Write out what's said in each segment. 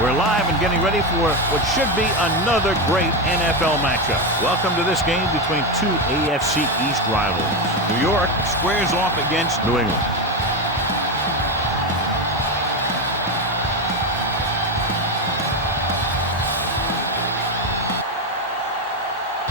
We're live and getting ready for what should be another great NFL matchup. Welcome to this game between two AFC East rivals. New York squares off against New England.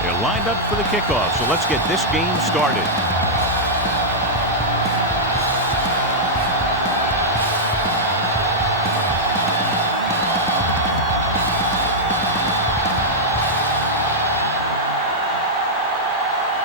They're lined up for the kickoff, so let's get this game started.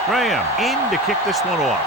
Graham in to kick this one off.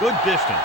Good distance.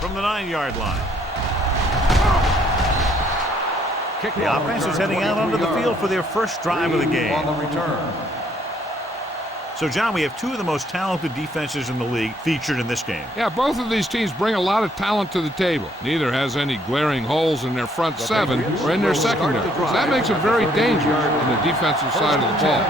From the 9-yard line. The offense is heading out onto the field for their first drive of the game. On the return. So, John, we have two of the most talented defenses in the league featured in this game. Yeah, both of these teams bring a lot of talent to the table. Neither has any glaring holes in their front seven or in their secondary. So that makes them very dangerous on the defensive side of the ball.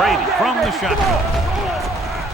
Brady from the shotgun.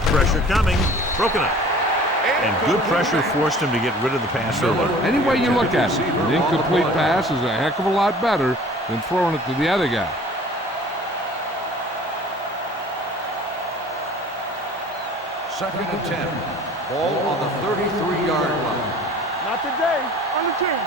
Pressure coming. Broken up. And good pressure forced him to get rid of the pass early. Any way you look at it, an incomplete pass is a heck of a lot better than throwing it to the other guy. Second and 10. Ball on the 33-yard line. Not today. On the 10.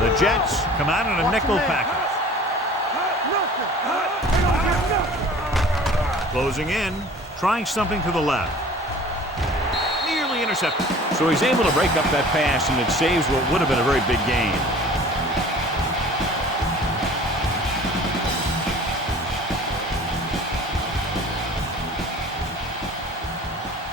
The Jets come out in a nickel package. Closing in, trying something to the left. Nearly intercepted. So he's able to break up that pass, and it saves what would have been a very big gain.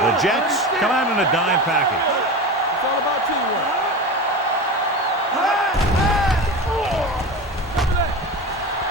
The Jets come out in a dime package. It's all about teamwork.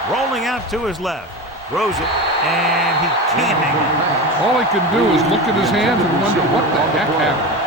Rolling out to his left. Throws it, and he can't hang on. All he can do is look at his hands and wonder what the heck happened.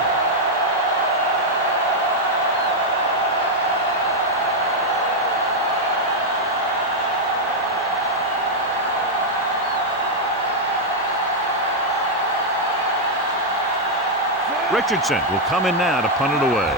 Richardson will come in now to punt it away.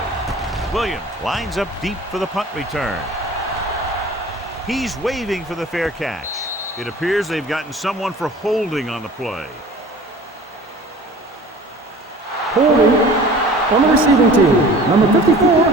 Williams lines up deep for the punt return. He's waving for the fair catch. It appears they've gotten someone for holding on the play. Holding on the receiving team, number 54.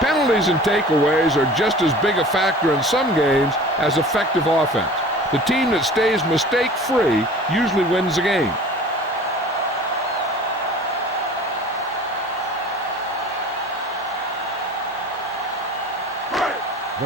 Penalties and takeaways are just as big a factor in some games as effective offense. The team that stays mistake-free usually wins the game.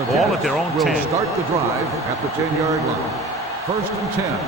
Ball at their own 10. Will start the drive at the 10-yard line. First and 10.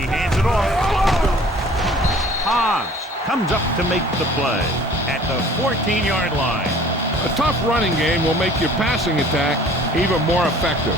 He hands it off. Hobbs comes up to make the play at the 14-yard line. A tough running game will make your passing attack even more effective.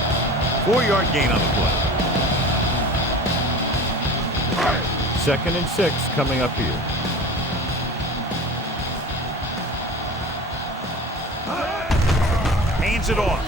4-yard gain on the play. Second and 6 coming up here. Hands it off.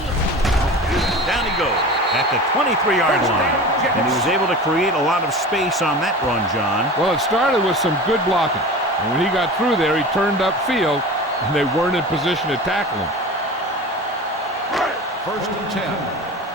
Down he goes at the 23-yard line. And he was able to create a lot of space on that run, John. Well, it started with some good blocking. And when he got through there, he turned upfield, and they weren't in position to tackle him. First and 10.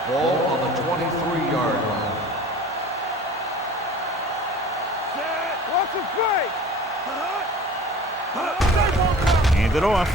Ball on the 23-yard line. Hand it off.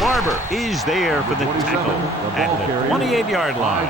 Barber is there for the tackle at the 28-yard line.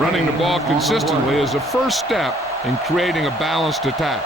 Running the ball consistently is the first step in creating a balanced attack.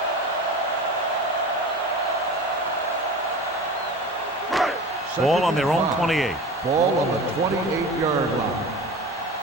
Ball on their own 28. Ball on the 28-yard line.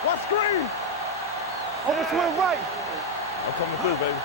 What screen? Over to the right. I'm coming through, baby.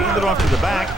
Hand it off to the back.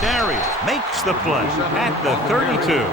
Darius makes the play at the 32.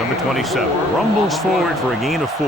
Number 27 rumbles forward for a gain of 4.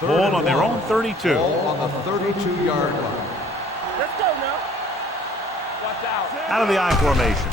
Ball on their own 32. Ball on the 32-yard line. Let's go now. Out of the I formation.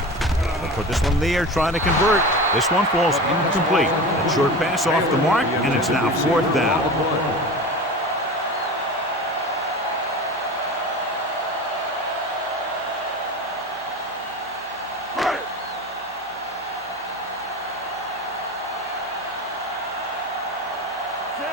They'll put this one in the air trying to convert. This one falls incomplete. A short pass off the mark, and it's now 4th down.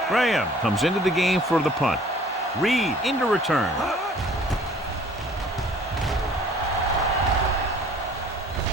Graham comes into the game for the punt. Reed into return.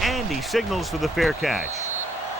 And he signals for the fair catch.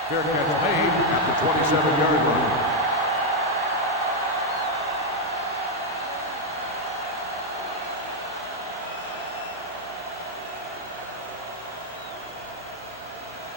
Fair catch made at the 27-yard line.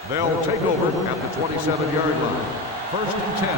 They'll take over at the 27-yard line. 1st and 10.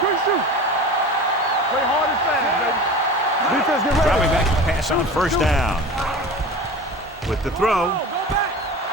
Quick shoot. Play hard and fast, baby. Defense, get ready. Dropping back to pass on 1st down. With the throw.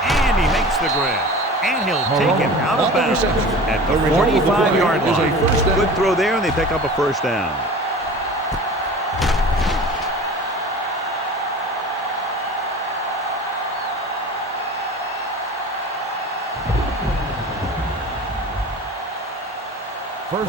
And he makes the grab. And he'll take him out of bounds at the 45-yard line. Good throw there, and they pick up a 1st down.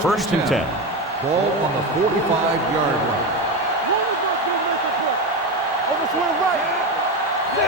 First and 10. Ball on the 45-yard line. Overswing right. 48.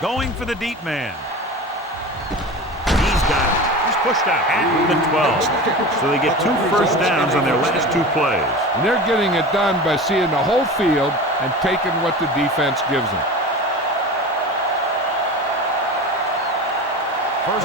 Going for the deep man. He's got it. He's pushed out at the 12. So they get 2 first downs on their last 2 plays. And they're getting it done by seeing the whole field and taking what the defense gives them.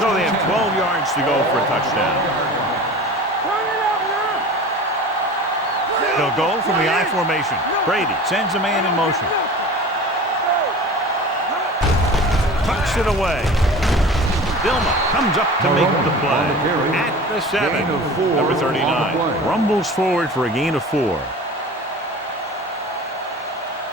So they have 12 yards to go for a touchdown. They'll go from the I formation. Brady sends a man in motion. Tucks it away. Dilma comes up to make the play. At the 7. Number 39. Rumbles forward for a gain of 4.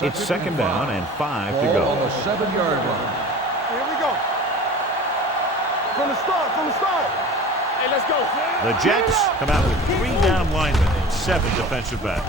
It's 2nd down and 5 to go. On the 7-yard line. Here we go. From the start. Hey, let's go. The Jets come out with 3 down linemen and 7 defensive backs.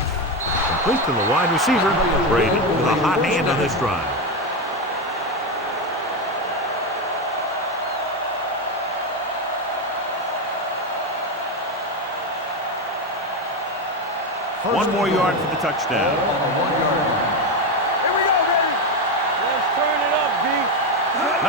Complete to the wide receiver, Brady, with a hot hand on this drive. One more yard for the touchdown. On the 1-yard line. Here we go, baby. Let's turn it up, D.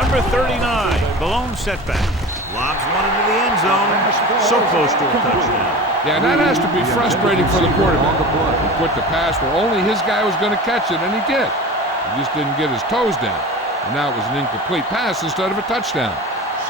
Number 39, the lone setback. Lobs one into the end zone. So close to a touchdown. Yeah, and that has to be frustrating for the quarterback. He put the pass where only his guy was going to catch it, and he did. He just didn't get his toes down. And now it was an incomplete pass instead of a touchdown.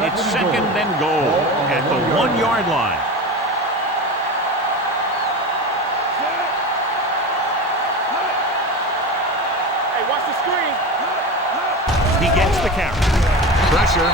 It's 2nd and goal at the 1-yard line. Hey, watch the screen. He gets the carry. Pressure.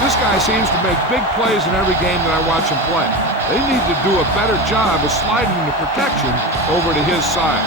This guy seems to make big plays in every game that I watch him play. They need to do a better job of sliding the protection over to his side.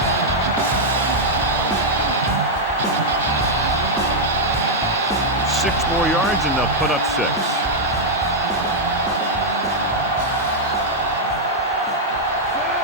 Six more yards and they'll put up 6.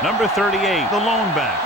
Number 38, the lone back.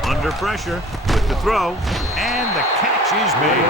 36. Under pressure with the throw, and the catch is made.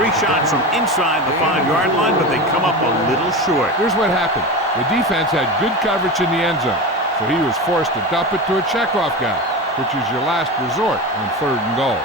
3 shots from inside the 5-yard line, but they come up a little short. Here's what happened. The defense had good coverage in the end zone, so he was forced to dump it to a checkoff guy, which is your last resort on 3rd and goal.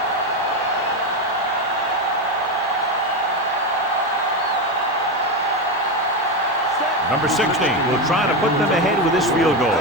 Number 16 will try to put them ahead with this field goal.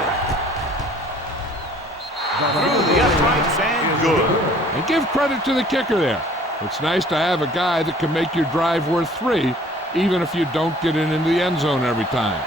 Through the uprights and good. And give credit to the kicker there. It's nice to have a guy that can make your drive worth 3, even if you don't get it into the end zone every time.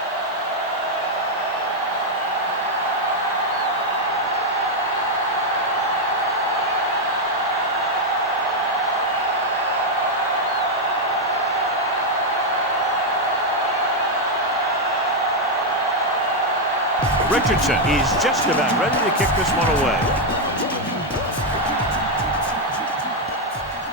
Richardson is just about ready to kick this one away.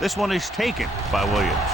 This one is taken by Williams.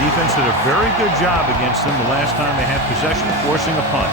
The Defense did a very good job against them the last time they had possession, forcing a punt.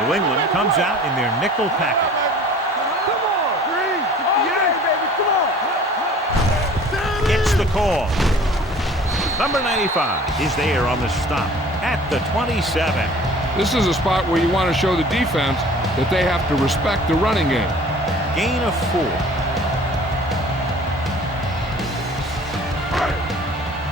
New England comes out in their nickel package. Come on, Green. Yeah, baby, come on. Gets the call. Number 95 is there on the stop at the 27. This is a spot where you want to show the defense that they have to respect the running game. Gain of 4.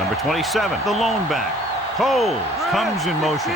Number 27, the lone back. Cole comes in motion.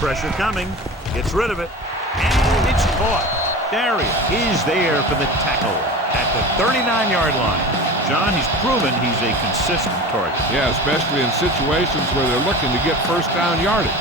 Pressure coming. Gets rid of it. And it's caught. Darius is there for the tackle at the 39-yard line. John, he's proven he's a consistent target. Yeah, especially in situations where they're looking to get first down yardage.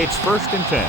It's 1st and 10.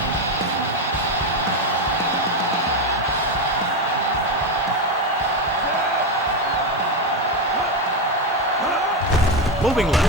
Moving left.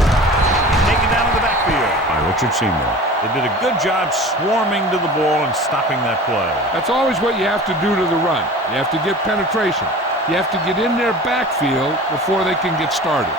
Taken down in the backfield by Richard Seymour. They did a good job swarming to the ball and stopping that play. That's always what you have to do to the run. You have to get penetration. You have to get in their backfield before they can get started.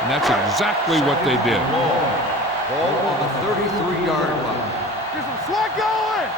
And that's exactly what they did. Ball on the 33-yard line. Get some swag going.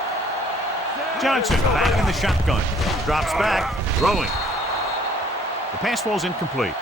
Johnson back in the shotgun. Drops back, throwing. The pass falls incomplete.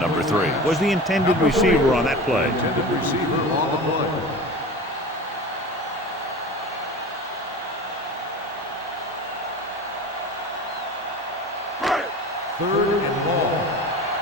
Number 3 was the intended receiver on that play. Intended receiver on the play. Third and long.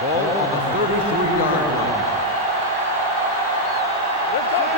Ball on the 33-yard line.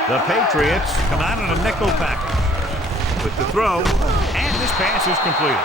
The Patriots come out in a nickel package with the throw, and this pass is completed.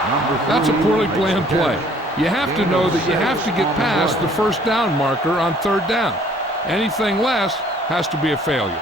That's a poorly planned play. You have to know that you have to get past the first down marker on 3rd down. Anything less has to be a failure.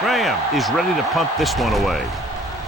Graham is ready to punt this one away.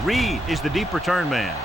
Reed is the deep return man.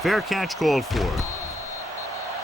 Fair catch called for.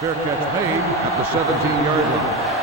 Fair catch made at the 17-yard line.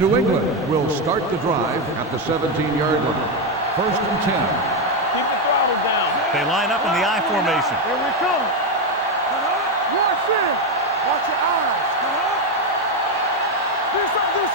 New England will start the drive at the 17-yard line. 1st and 10. Keep the throttle down. They line up in the I formation. Here we come. Watch in. Watch your eyes. Do something.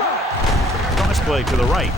Cross play to the right.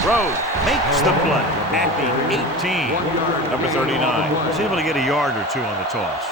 Rhodes makes the play at the 18. Number 39 was able to get a yard or two on the toss.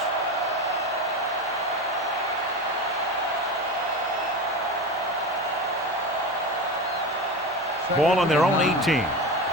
Ball on their own 18.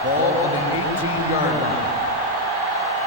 Ball on the 18-yard line.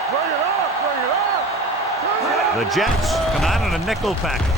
Bring it up. Bring it up. The Jets come out in a nickel package.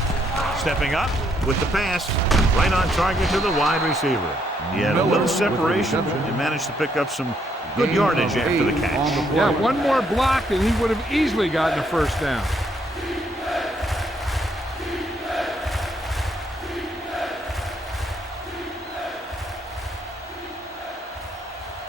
Stepping up with the pass, right on target to the wide receiver. He had a little separation and managed to pick up some good yardage after the catch. Yeah, one more block and he would have easily gotten a first down.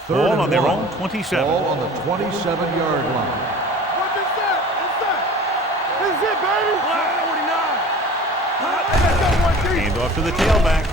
Ball on their own 27. Ball on the 27-yard line. What is that? This is it, baby. 49. Hand off to the tailback.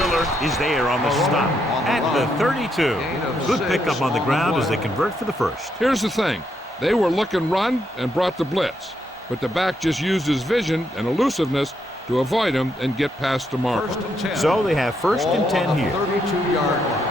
Miller is there on the stop at the 32. Good pickup on the ground as they convert for the first. Here's the thing. They were looking run and brought the blitz, but the back just used his vision and elusiveness to avoid him and get past the mark. 1st and 10. So they have 1st and 10 here. 32-yard line.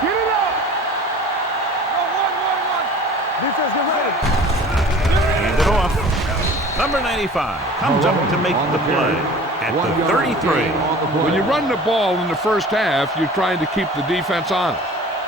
Get it up. One. Defense, get ready. Hand it off. Number 95 comes up to make the play at the 33. When you run the ball in the first half, you're trying to keep the defense honest.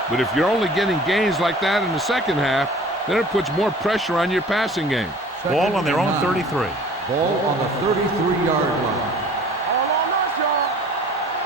But if you're only getting gains like that in the second half, then it puts more pressure on your passing game. Ball on their own 33. Ball on the 33-yard line. All on us, y'all.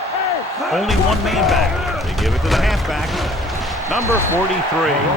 Hey. Only one man back. Give it to the halfback. Number 43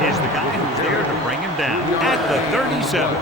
is the guy who's there to bring him down at the 37.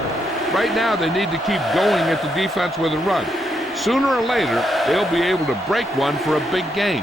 Right now, they need to keep going at the defense with a run. Sooner or later, they'll be able to break one for a big gain.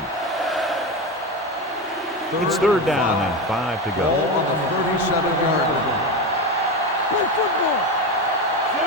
It's third down and 5 to go. Ball on the 37-yard line.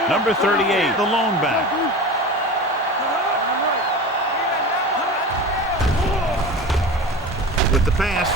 Number 38, the lone back. With the pass,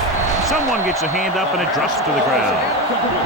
someone gets a hand up and it drops to the ground.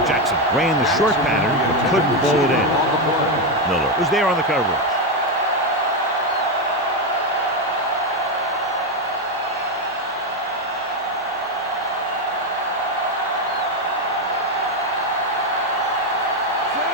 Jackson ran the short pattern but couldn't blow it in. Miller was there on the coverage.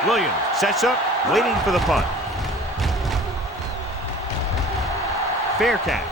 Williams sets up, waiting for the punt. Fair catch.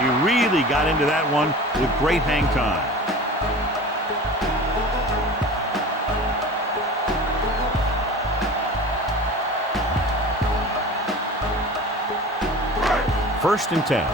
He really got into that one with great hang time. First and 10.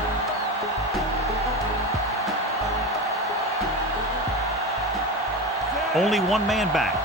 Only one man back.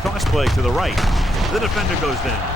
Toss play to the right. The defender goes down.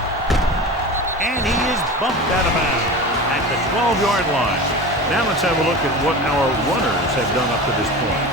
And he is bumped out of bounds at the 12-yard line. Now let's have a look at what our runners have done up to this point.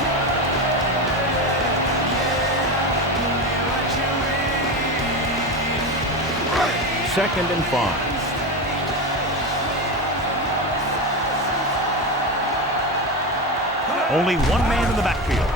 Second and 5. Only one man in the backfield.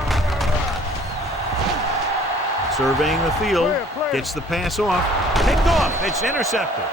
Surveying the field, gets the pass off, picked off, it's intercepted.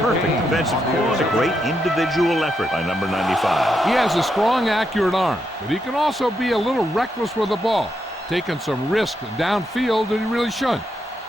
Perfect defensive call and a great individual effort by number 95. He has a strong, accurate arm, but he can also be a little reckless with the ball, taking some risk downfield that he really shouldn't.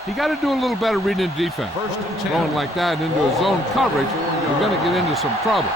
He got to do a little better reading the defense. Throwing like that into his zone coverage, you're going to get into some trouble.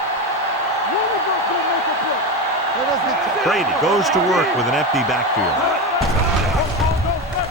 Brady goes to work with an empty backfield.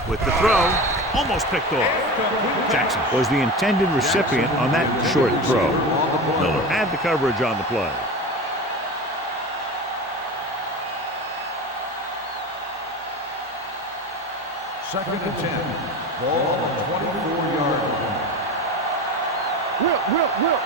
With the throw, almost picked off. Jackson was the intended recipient on that short throw. Miller had the coverage on the play. Second and 10. Ball on the 24-yard line. Will.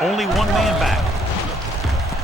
Only one man back.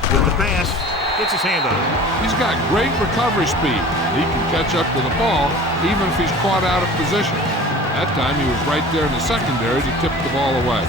With the pass, gets his hand on it. He's got great recovery speed. He can catch up to the ball even if he's caught out of position. That time he was right there in the secondary to tip the ball away.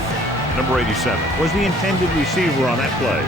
Number 87 was the intended receiver on that play.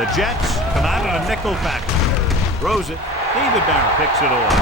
The Jets come out on a nickel package. Throws it. David Garrard picks it away.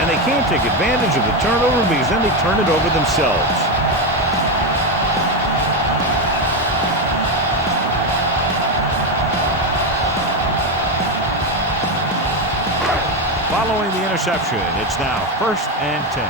And they can't take advantage of the turnover because then they turn it over themselves. Following the interception, it's now first and 10.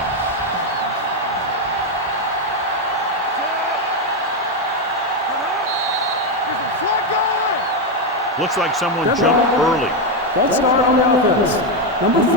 Looks like someone jumped early. False start on the offense. Number 3.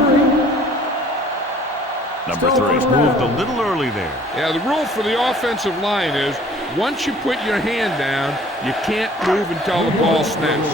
Number 3's moved a little early there. Yeah, the rule for the offensive line is once you put your hand down, you can't move until the ball snaps.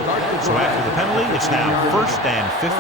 So after the penalty, it's now first and 15.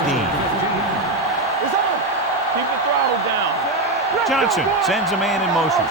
It's on. Keep the throttle down. Johnson sends a man in motion.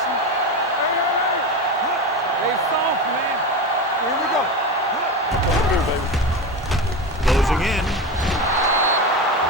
Hey, soft, man. Here we go. Closing in.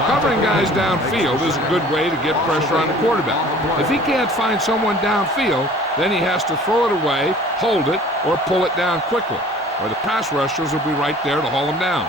Covering guys downfield is a good way to get pressure on the quarterback. If he can't find someone downfield, then he has to throw it away, hold it, or pull it down quickly, or the pass rushers will be right there to haul him down.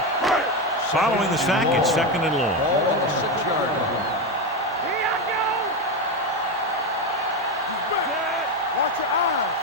Following the sack, it's second and long. Ball on the 6-yard line. Here I go. Watch your eyes.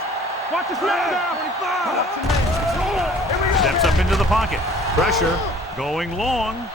Watch the snap down. 25. Steps up into the pocket. Pressure going long.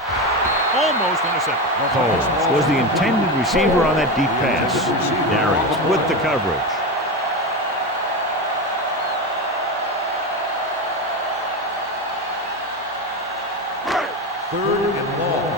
Almost intercepted. Holmes was the intended receiver on that deep pass. Darius with the coverage. Third and long.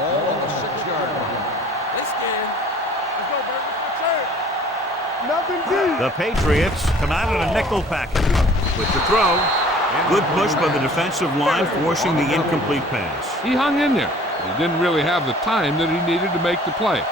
Ball on the 6-yard line. They scared. Let's go, baby. Nothing deep. The Patriots come out in a nickel package. With the throw, good push by the defensive line, forcing the incomplete pass. He hung in there. He didn't really have the time that he needed to make the play.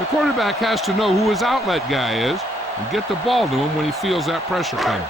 The quarterback has to know who his outlet guy is and get the ball to him when he feels that pressure coming.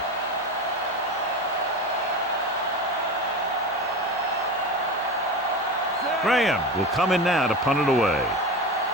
Graham will come in now to punt it away.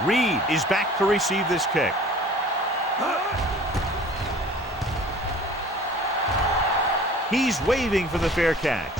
Reed is back to receive this kick. He's waving for the fair catch.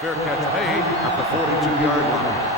Fair catch made at the 42-yard line.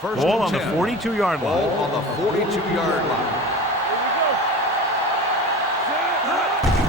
First Ball on and the 10. 42-yard line. Ball on the 42-yard line.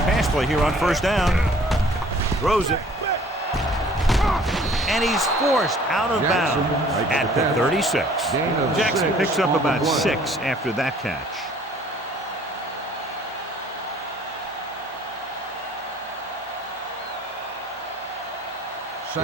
Pass play here on first down. Throws it. And he's forced out of bounds at the 36. Jackson picks up about 6 after that catch.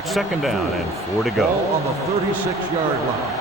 Second down and 4 to go. Ball on the 36-yard line.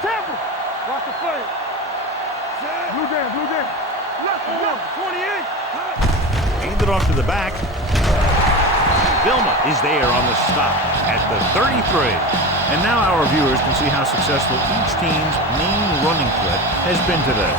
Tampa. Watch the play. Blue down, blue down. Left, 28. Handed off to the back. Vilma is there on the stop at the 33. And now our viewers can see how successful each team's main running threat has been today.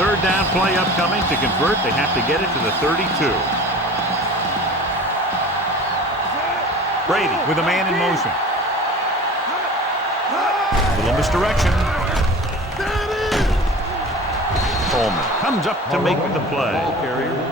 Third down play upcoming. To convert, they have to get it to the 32. Brady with a man in motion. Little misdirection. Coleman comes up to make the play.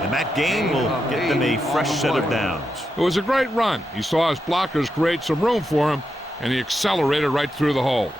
And that gain will get them a fresh set of downs. It was a great run. He saw his blockers create some room for him, and he accelerated right through the hole.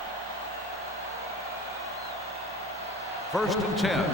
First and 10.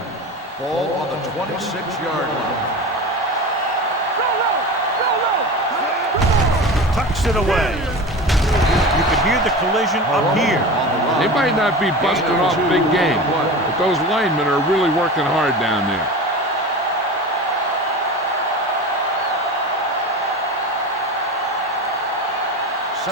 Ball on the 26-yard line. Tucks it away. You could hear the collision up here. They might not be busting off big game, but those linemen are really working hard down there.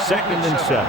Second and 7.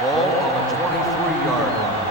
Ball on the 23-yard line.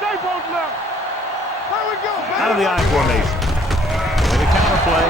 Stay both left. Here we go, Out of the I formation. With a counter play,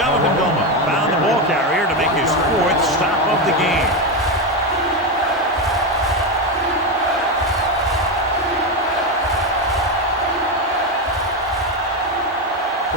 Jonathan Vilma found the ball carrier to make his 4th stop of the game.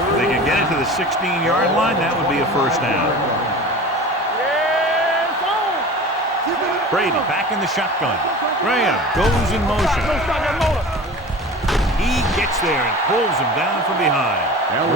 If they can get it to the 16-yard line, that would be a first down. Brady back in the shotgun. Graham goes in motion. He gets there and pulls him down from behind.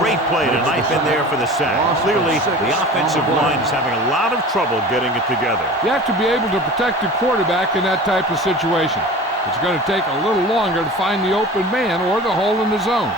Great play to knife in there for the sack. Clearly, the offensive line is having a lot of trouble getting it together. You have to be able to protect your quarterback in that type of situation. It's going to take a little longer to find the open man or the hole in the zone.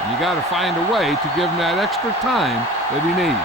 And you got to find a way to give him that extra time that he needs.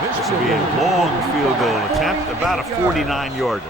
This will be a long field goal attempt, about a 49-yarder.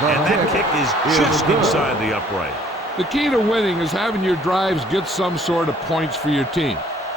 And that kick is just inside the upright. The key to winning is having your drives get some sort of points for your team.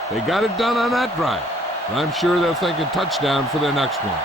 They got it done on that drive, and I'm sure they're thinking touchdown for their next one.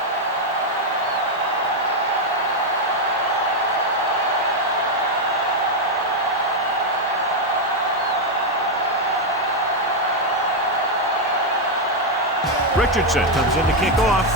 Richardson comes in to kick off.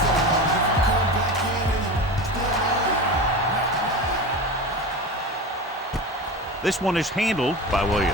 This one is handled by Williams.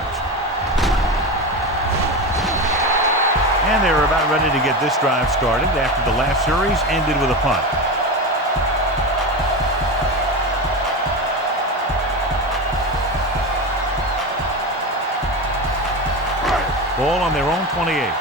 And they're about ready to get this drive started after the last series ended with a punt. Ball on their own 28.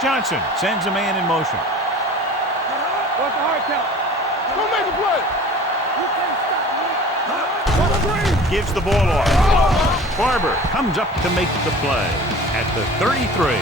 Johnson sends a man in motion. What's the hard count? Go make a play. Gives the ball off. Barber comes up to make the play at the 33.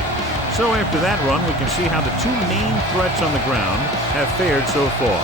So after that run, we can see how the two main threats on the ground have fared so far.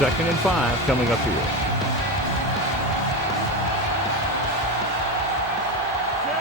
2nd and 5 coming up here.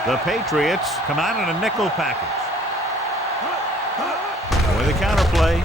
The Patriots come out in a nickel package. With a counterplay.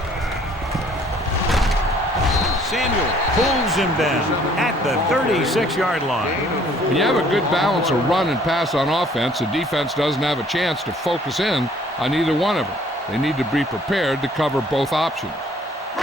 Samuel pulls him down at the 36-yard line. When you have a good balance of run and pass on offense, the defense doesn't have a chance to focus in on either one of them. They need to be prepared to cover both options.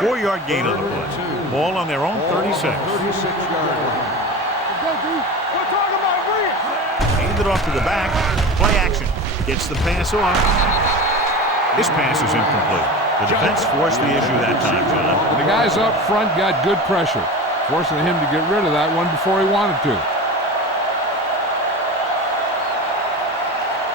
4-yard gain on the play. Ball on their own 36. 36-yard line. Handed off to the back. Play action. Gets the pass off. This pass is incomplete. The defense forced the issue that time, John. The guys up front got good pressure, forcing him to get rid of that one before he wanted to.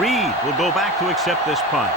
Reed will go back to accept this punt.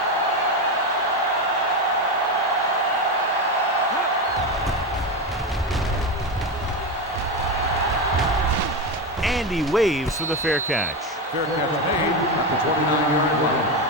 And he waves for the fair catch. Fair catch made at the 29-yard line.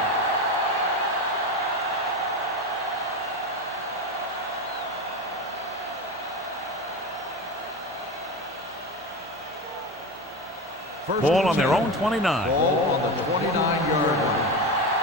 Ball on their own 29. Ball on the 29-yard line.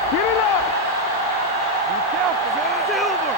Get it up! Be careful, man. Silver,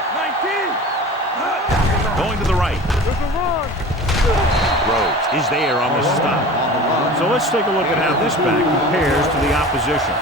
19. Going to the right. There's a run. Rhodes is there on the stop. So let's take a look at how this back compares to the opposition.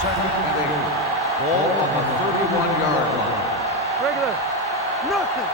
Second and 8. Ball on the 31-yard line. Regular. Nothing.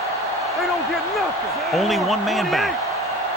They don't get nothing. Only one man back.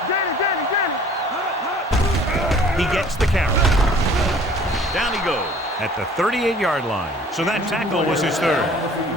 Danny. He gets the carry. Down he goes at the 38-yard line. So that tackle was his third.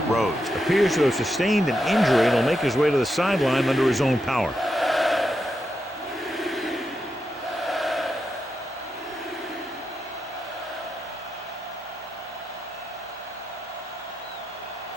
Rhodes appears to have sustained an injury and will make his way to the sideline under his own power.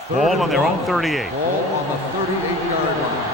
Ball on their own 38. Ball on the 38-yard line.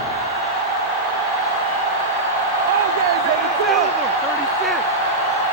Silver, 36.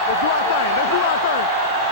Let's do our thing.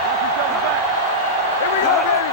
Watch each other back. Here we go, baby.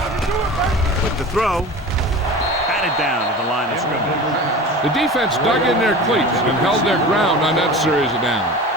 Let's do it, baby. With the throw, batted down at the line of scrimmage. The defense dug in their cleats and held their ground on that series of downs.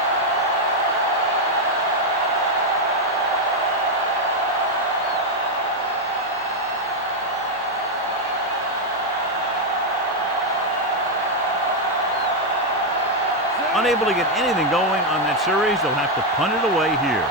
Unable to get anything going on that series, they'll have to punt it away here.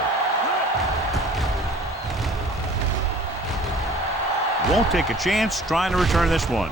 Won't take a chance trying to return this one.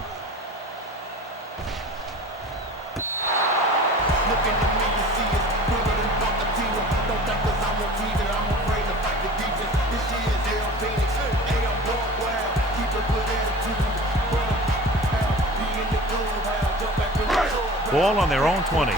Ball on their own 20.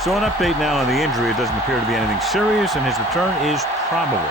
So an update now on the injury. It doesn't appear to be anything serious, and his return is probable.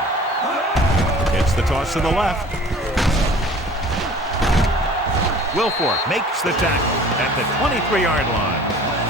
It's the toss to the left. Wilfork makes the tackle at the 23-yard line.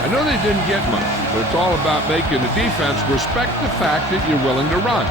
I know they didn't get much, but it's all about making the defense respect the fact that you're willing to run.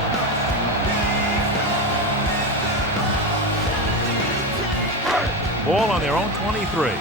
Ball on their own 23.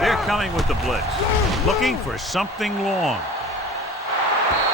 They're coming with the blitz, looking for something long.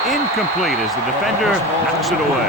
Incomplete as the defender knocks it away.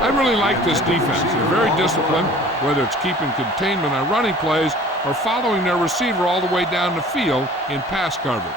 I really like this defense. They're very disciplined, whether it's keeping containment on running plays or following their receiver all the way down the field in pass coverage.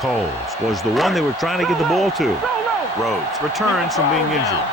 Coles was the one they were trying to get the ball to. Rhodes returns from being injured.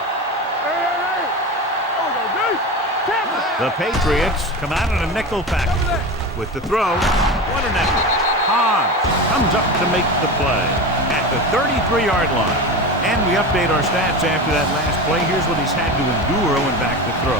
The Patriots come out in a nickel package. With the throw, what an effort. Hans comes up to make the play at the 33-yard line. And we update our stats after that last play. Here's what he's had to endure when back to throw.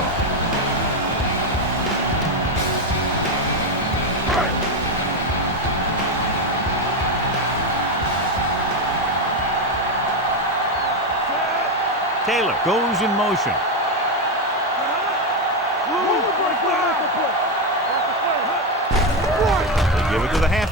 Taylor goes in motion.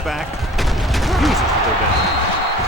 back. Uses to go down.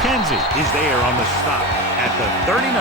Kenzie is there on the stop at the 39.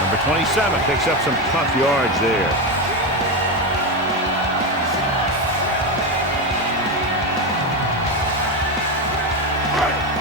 Number 27 picks up some tough yards there.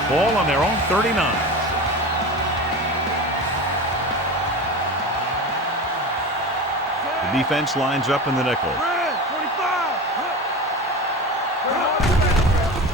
Ball on their own 39. The defense lines up in the nickel.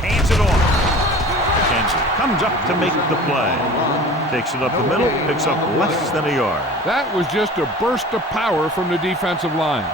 Hands it off. Kenzie comes up to make the play. Takes it up the middle, picks up less than a yard. That was just a burst of power from the defensive line.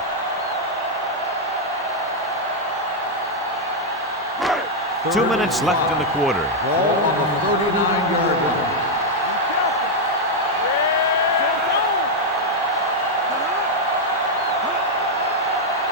Two minutes left in the quarter. Ball on the 39-yard line.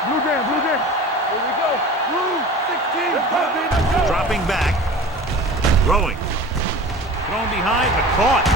Blue jam, blue jam. Here we go. Blue 16. Dropping back. Throwing. Thrown behind, but caught.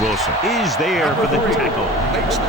Wilson is there for the tackle.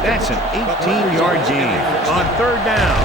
That's an 18-yard gain on third down.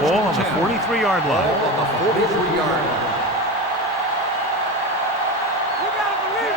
Ball on the 43-yard line. Ball on the 43-yard line.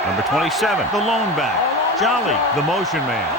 Number 27, the lone back. Jolly, the motion man.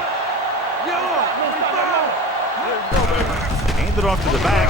Handed off to the back.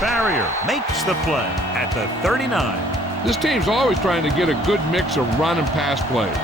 Barrier makes the play at the 39. This team's always trying to get a good mix of run and pass plays.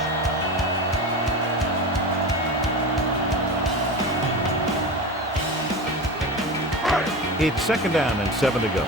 It's second down and 7 to go.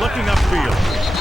Looking upfield.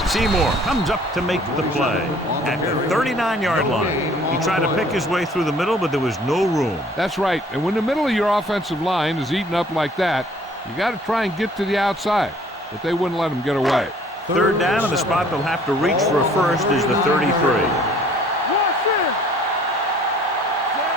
Seymour comes up to make the play at the 39-yard line. He tried to pick his way through the middle, but there was no room. That's right. And when the middle of your offensive line is eaten up like that, you got to try and get to the outside. But they wouldn't let him get away. Third down, and the spot they'll have to reach for a first is the 33.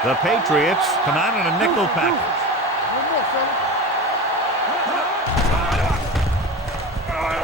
The Patriots come out in a nickel package.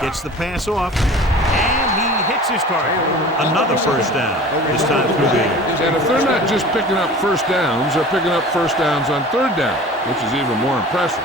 Gets the pass off, and he hits his target. Another first down, this time through the air. And if they're not just picking up first downs, they're picking up first downs on third down, which is even more impressive.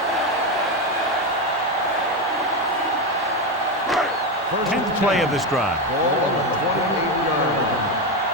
10th play of this drive. Ball on the 28-yard line.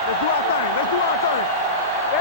Let's do our thing. Let's do our thing.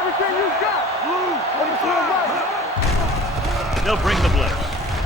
Everything you got. Blue 25. They'll bring the blitz.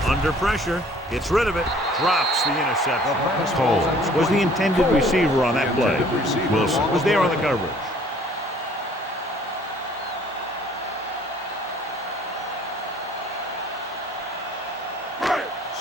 Under pressure, gets rid of it, drops the interception. Holmes was the intended receiver on that play. Wilson was there on the coverage.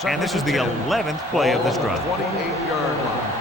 And this is the 11th play of this drive. 28-yard line.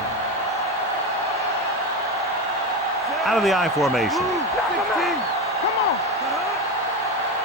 Out of the I formation. Come on.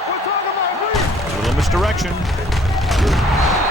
We're talking about blue. A little misdirection.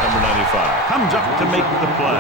Number 95 comes up to make the play.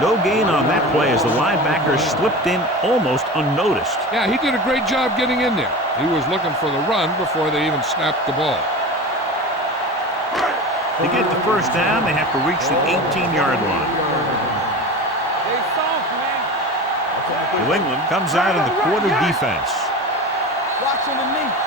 No gain on that play as the linebacker slipped in almost unnoticed. Yeah, he did a great job getting in there. He was looking for the run before they even snapped the ball. To get the first down, they have to reach the 18-yard line. They soft, man. New England comes out in the quarter defense. Watch underneath.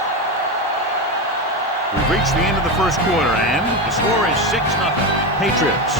We've reached the end of the first quarter, and the score is 6-0. Patriots.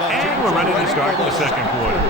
And we're ready to start the second quarter.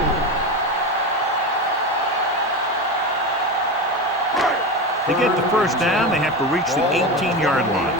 To get the first down, they have to reach the 18-yard line.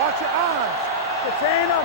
Watch your eyes. Contain them.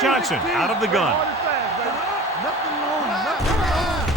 Johnson out of the gun. Nothing long. Nothing long.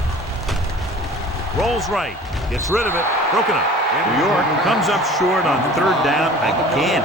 Rolls right. Gets rid of it. Broken up. New York comes up short on third down again.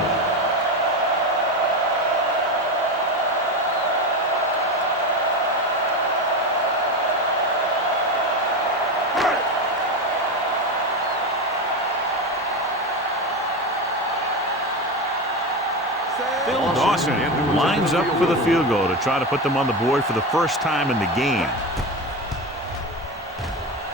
Phil Dawson lines up for the field goal to try to put them on the board for the first time in the game.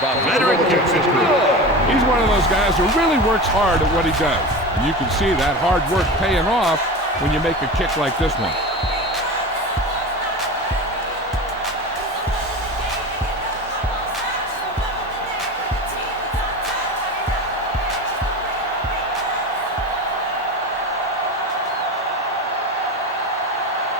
Veteran kicks it through. He's one of those guys who really works hard at what he does. And you can see that hard work paying off when you make a kick like this one.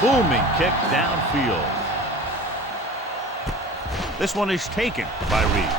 Booming kick downfield. This one is taken by Reed.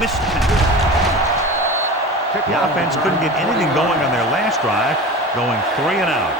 Missed tackle. The offense couldn't get anything going on their last drive, going 3 and out.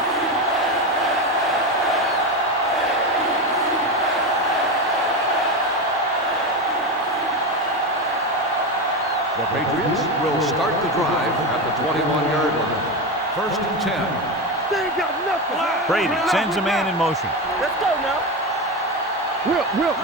The Patriots will start the drive at the 21-yard line. First and 10. They ain't got nothing. Brady sends a man in motion. Let's go now.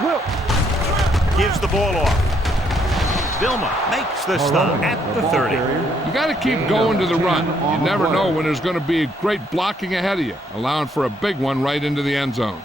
Will. Gives the ball off. Vilma makes the stop at the 30. You got to keep going to the run. You never know when there's going to be great blocking ahead of you, allowing for a big one right into the end zone.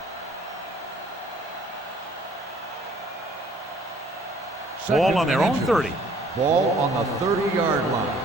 Ball on their own 30. Ball on the 30-yard line.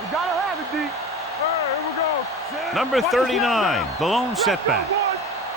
We gotta have it, D. All right, here we go. Number 39, the lone setback.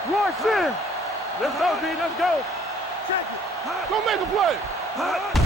Royce in. Let's go, D. Let's go. Check it. Go make a play.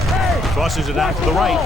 Hey. Tosses it out to the right.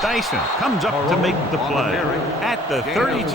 Dyson comes up to make the play at the 32.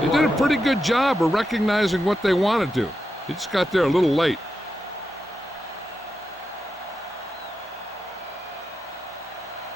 They did a pretty good job of recognizing what they wanted to. They just got there a little late.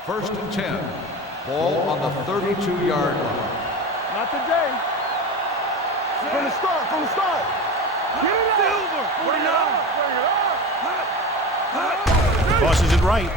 First and 10. Ball on the 32-yard line. Not today. From the start. Get it out. Silver. Bring it up. Tosses it right.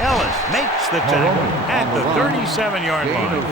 Ellis makes the tackle at the 37-yard line.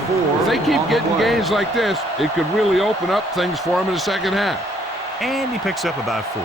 If they keep getting gains like this, it could really open up things for them in the second half. And he picks up about 4.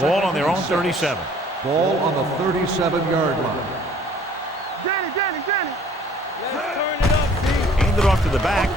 Ball on their own 37. Ball on the 37-yard line. Danny. Let's turn it up, D. Hand it off to the back.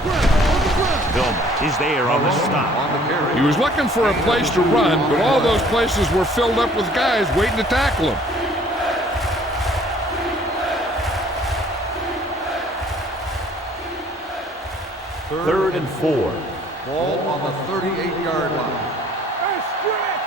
Vilma is there on the stop. He was looking for a place to run, but all those places were filled up with guys waiting to tackle him. Third and 4. Ball on the 38-yard line. Hey, stretch.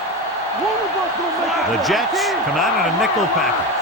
One of us gonna make it. The Jets come out in a nickel package.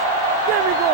There we go.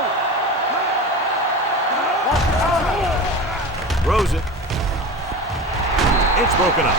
Throws it. It's broken up.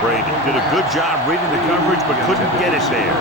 Brady did a good job reading the coverage, but couldn't get it there.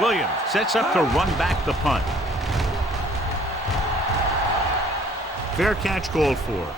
Williams sets up to run back the punt. Fair catch called for.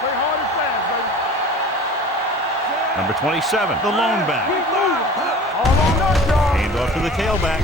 Play hard and fast, baby. Number 27, the lone back. All on us, y'all. Hand off to the tailback.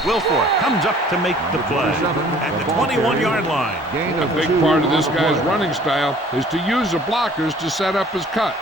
Wilfork comes up to make the play at the 21-yard line. A big part of this guy's running style is to use the blockers to set up his cut,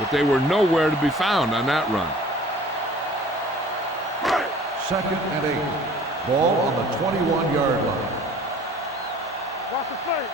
but they were nowhere to be found on that run. Second and 8. Ball on the 21-yard line. Watch the play.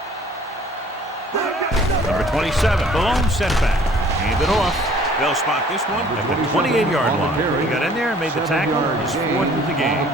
Number 27, the lone setback. Hand it off. They'll spot this one at the 28-yard line. He got in there and made the tackle. His 4th of the game.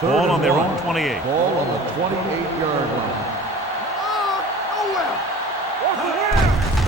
Ball on their own 28. Ball on the 28-yard line.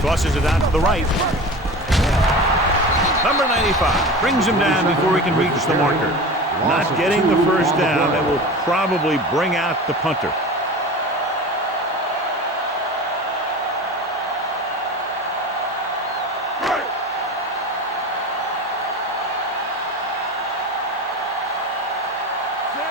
Tosses it out to the right. Number 95 brings him down before he can reach the marker. Not getting the first down. That will probably bring out the punter.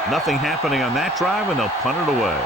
Nothing happening on that drive, and they'll punt it away.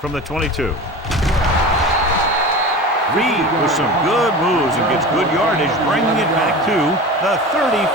From the 22. Reed with some good moves and gets good yardage, bringing it back to the 35.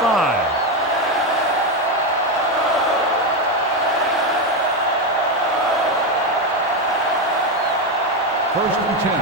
First and 10.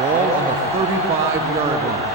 Ball on the 35-yard line.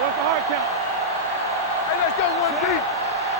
What's the hard count? Hey, let's go, 1 deep.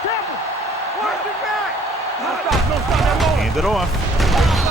Careful. Watch it back. No stop that moment. Hand it off.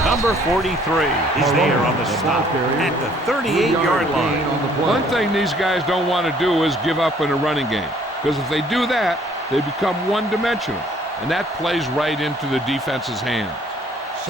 Number 43 is there on the stop at the 38-yard line. One thing these guys don't want to do is give up in a running game, because if they do that, they become one-dimensional, and that plays right into the defense's hands.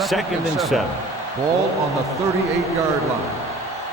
Second and 7. Ball on the 38-yard line.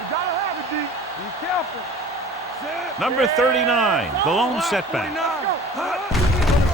You gotta have it, D. Be careful. Number 39, the lone setback.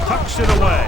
Tucks it away.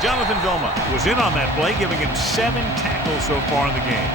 Jonathan Vilma was in on that play, giving him 7 tackles so far in the game.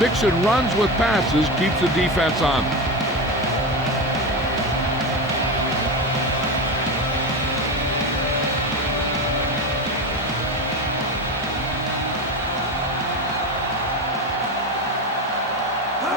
Mixing runs with passes keeps the defense on them.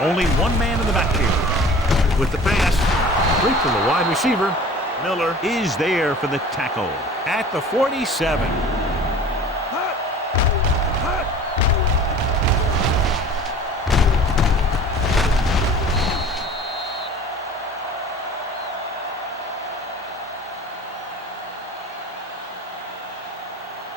Only one man in the backfield. With the pass, straight to the wide receiver. Miller is there for the tackle at the 47.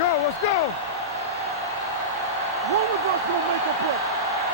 Let's go. One of us will make a play.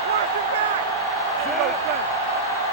Watch it back.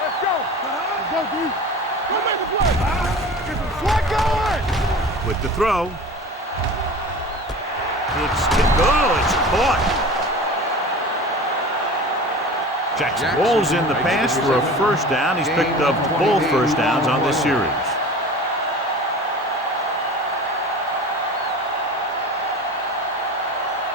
Let's go. Let's go, D. Go make a play. Get some sweat going. With the throw. It's caught. Jackson rolls in the pass for a first down. He's picked up both first downs on this series.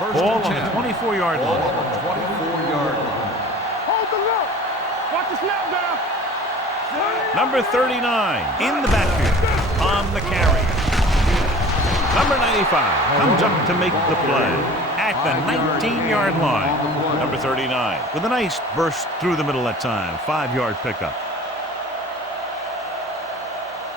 Ball on the 24-yard line. Ball on the 24-yard line. Hold the look. Watch the snap down. Number 39 in the backfield on the carry. Number 95 comes up to make the play at the 19-yard line. Number 39 with a nice burst through the middle that time. 5-yard pickup.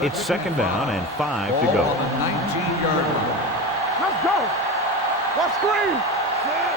It's second down and 5 to go. Ball on the 19-yard line. Let's go. Watch screen.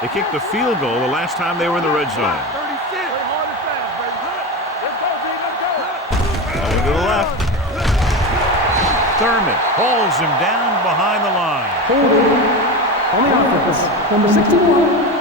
They kicked the field goal the last time they were in the red zone. 36. Hard and fast, baby. Let's go, D. Let's go. Going to the left. Thurman pulls him down behind the line. Holding on the offense. Number 61.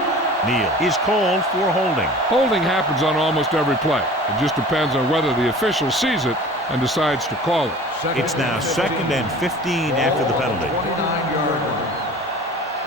Neal is called for holding. Holding happens on almost every play. It just depends on whether the official sees it and decides to call it. It's now second and 15 after the penalty. 29-yard line.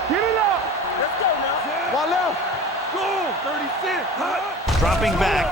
Get it up. Let's go now. One left. Go. 36. Dropping back.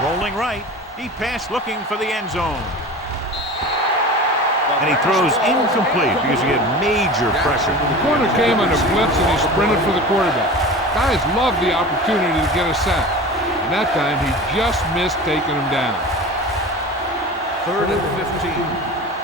Rolling right. He passed looking for the end zone. And he throws incomplete because he had major pressure. The corner came on a blitz and he sprinted for the quarterback. Guys love the opportunity to get a sack. And that time he just missed taking him down. Third and 15.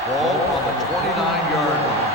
Ball on the 29-yard line.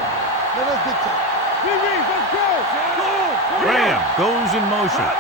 Let us get to it. Let's go. Graham goes in motion.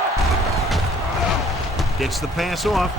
Gets the pass off.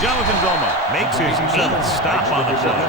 Jonathan Vilma makes his 8th stop on the play.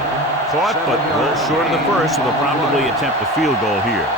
Caught, but well short of the first, so they'll probably attempt a field goal here.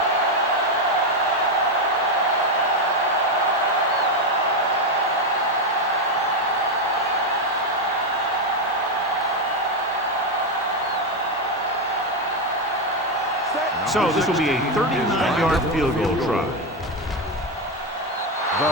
So this will be a 39-yard field goal try.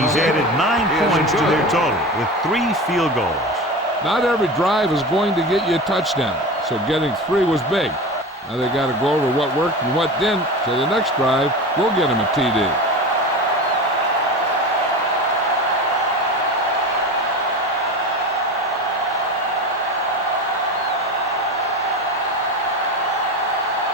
He's added 9 points to their total with 3 field goals. Not every drive is going to get you a touchdown, so getting 3 was big. Now they got to go over what worked and what didn't, so the next drive will get him a TD.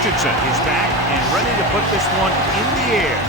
Richardson is back and ready to put this one in the air.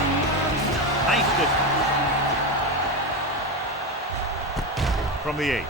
Nice from the 8.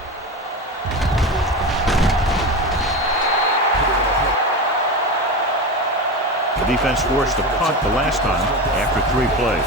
The defense forced a punt the last time after 3 plays.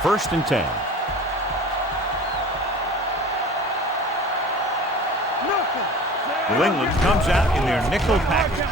First and 10. New England comes out in their nickel package.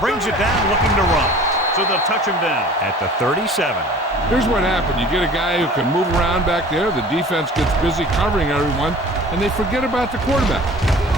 Brings it down looking to run. So they'll touch him down at the 37. Here's what happened. You get a guy who can move around back there. The defense gets busy covering everyone, and they forget about the quarterback.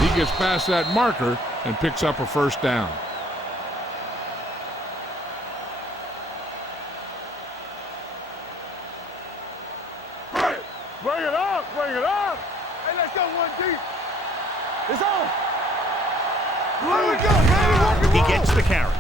He gets past that marker and picks up a first down. Bring it up, bring it up. Hey, let's go one deep. It's on. There we go, baby. He gets the carry.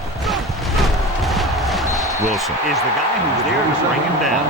Wilson is the guy who's there to bring him down.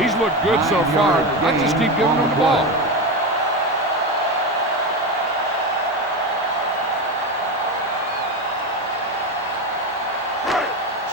He's looked good so far. I just keep giving him the ball.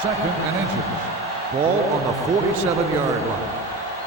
Second and inches. Ball on the 47-yard line.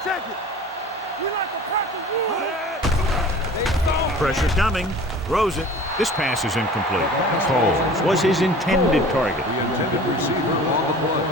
Check it. We like to practice. Pressure coming. Throws it. This pass is incomplete. Coles was his intended target. The intended receiver on the play.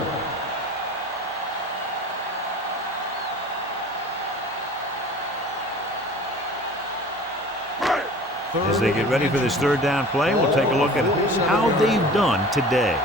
As they get ready for this third down play, we'll take a look at how they've done today.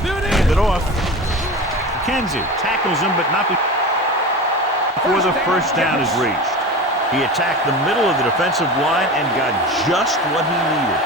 Hand it off. McKenzie tackles him, but not before the first down is reached. He attacked the middle of the defensive line and got just what he needed.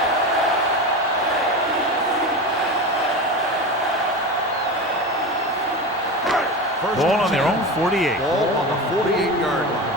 Ball on their own 48. Ball on the 48-yard line.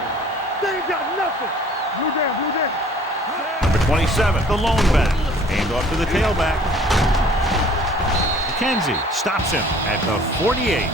They ain't got nothing. Blue down, blue down. Number 27, the lone back. Hand off to the tailback. McKenzie stops him at the 48.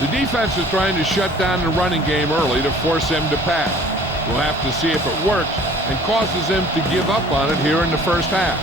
The defense is trying to shut down the running game early to force him to pass. We'll have to see if it works and causes him to give up on it here in the first half.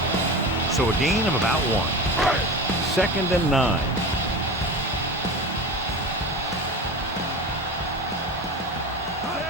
So a gain of about 1. Second and 9.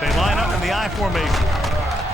They line up in the I formation.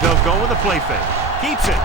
They'll go with a play fake. Keeps it.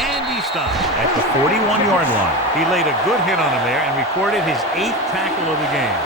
And he stopped at the 41-yard line. He laid a good hit on him there and recorded his 8th tackle of the game.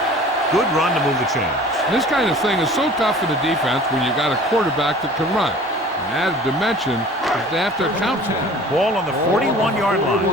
Good run to move the chains. This kind of thing is so tough for the defense when you got a quarterback that can run. An added dimension is they have to account for that. Ball on the 41-yard line.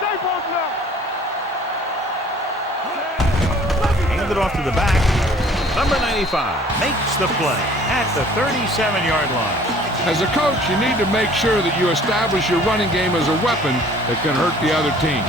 Stay broken up. Hand it off to the back. Number 95 makes the play at the 37-yard line. As a coach, you need to make sure that you establish your running game as a weapon that can hurt the other team.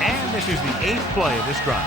And this is the 8th play of this drive.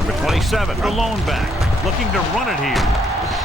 Number 27, the lone back, looking to run it here.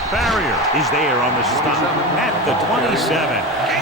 Farrier is there on the stop at the 27.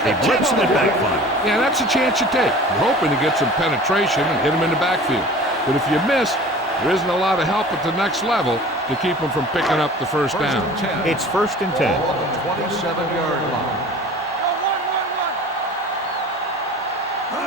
They blitz him at backfield. Yeah, that's a chance you take. You're hoping to get some penetration and get him in the backfield. But if you miss, there isn't a lot of help at the next level to keep him from picking up the first down. It's first and 10. Ball on the 27-yard line.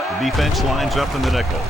The defense lines up in the nickel.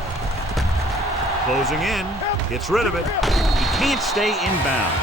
Closing in. Gets rid of it. He can't stay inbound.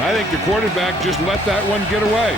I think the quarterback just let that one get away.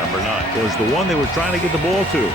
Number 9 was the one they were trying to get the ball to.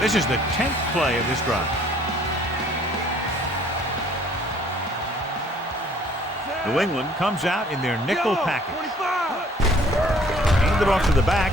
This is the 10th play of this drive. New England comes out in their nickel package. Hand it off to the back.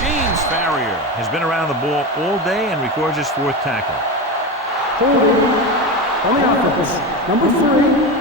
James Farrier has been around the ball all day and records his 4th tackle. Holding on the offense. Number 3.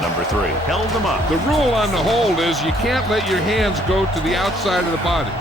Number 3 held them up. The rule on the hold is you can't let your hands go to the outside of the body.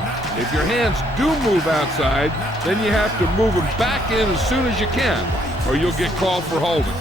If your hands do move outside, then you have to move them back in as soon as you can, or you'll get called for holding.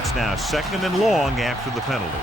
It's now 2nd and long after the penalty.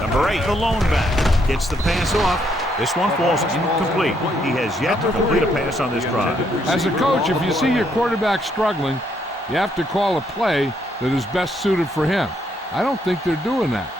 Number 8, the lone back, gets the pass off. This one falls incomplete. He has yet to complete a pass on this drive. As a coach, if you see your quarterback struggling, you have to call a play that is best suited for him. I don't think they're doing that.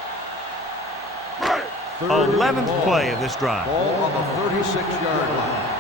11th play of this drive. Ball on the 36-yard line.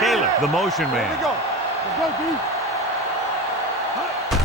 Taylor, the motion man.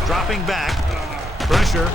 Dropping back. Pressure.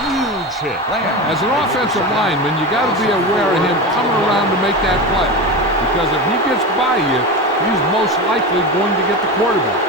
Huge hit. As an offensive lineman, you got to be aware of him coming around to make that play. Because if he gets by you, he's most likely going to get the quarterback.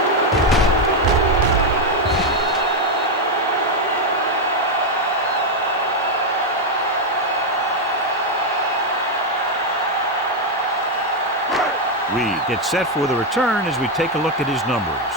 Reed gets set for the return as we take a look at his numbers.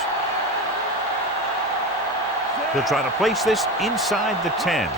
He'll try to place this inside the 10.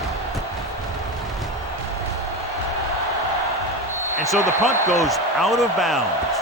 And so the punt goes out of bounds.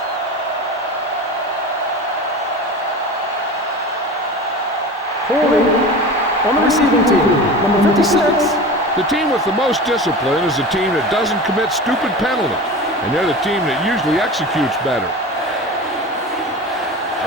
Holding on the receiving team, number 56. The team with the most discipline is the team that doesn't commit stupid penalties. And they're the team that usually executes better.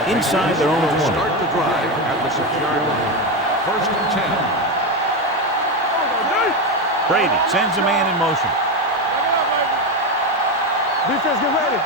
Inside their own 20. Start the drive at the 6-yard line. 1st and 10. Brady sends a man in motion. Defense, get ready.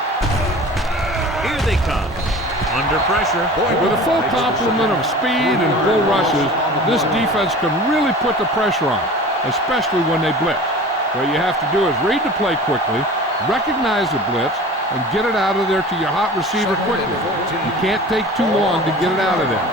Here they come. Under pressure. With a full complement of speed and bull rushes, this defense can really put the pressure on, especially when they blitz. What you have to do is read the play quickly, recognize the blitz, and get it out of there to your hot receiver quickly. You can't take too long to get it out of there.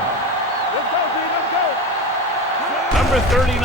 Number 39,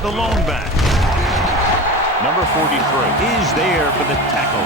the lone back. Number 43 is there for the tackle.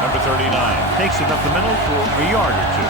Number 39 takes it up the middle for a yard or two.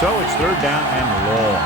So it's 3rd down and long.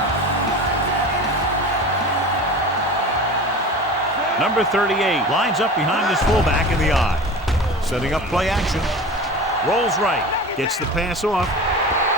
Number 38 lines up behind his fullback in the I. Setting up play action. Rolls right. Gets the pass off.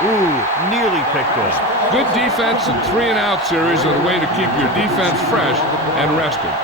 Ooh, nearly picked off. Good defense and 3-and-out series are the way to keep your defense fresh and rested.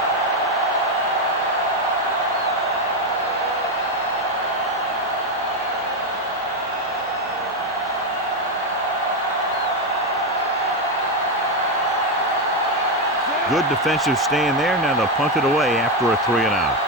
Good defensive stand there. Now they'll punt it away after a 3-and-out.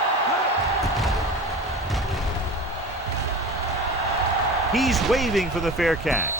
He's waving for the fair catch.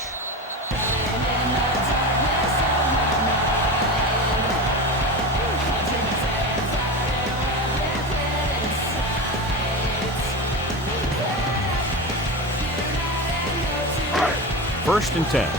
First and 10.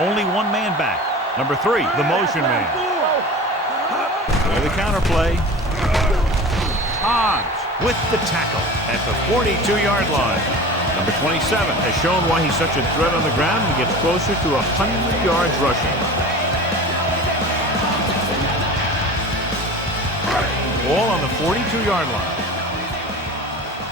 Only one man back. Number 3, the motion man. There the counter play. Hodge with the tackle at the 42-yard line. Number 27 has shown why he's such a threat on the ground and gets closer to 100 yards rushing. Ball on the 42-yard line.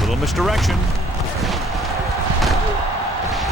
Little misdirection.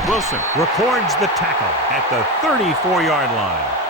Wilson records the tackle at the 34-yard line.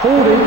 Holding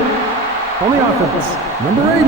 on the offense, number 80.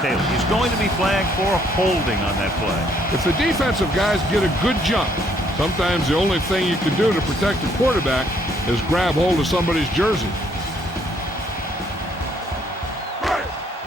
Taylor is going to be flagged for holding on that play. If the defensive guys get a good jump, sometimes the only thing you can do to protect the quarterback is grab hold of somebody's jersey.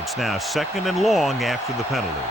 It's now 2nd and long after the penalty.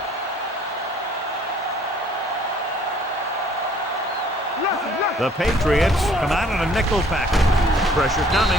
The Patriots come out in a nickel package. Pressure coming.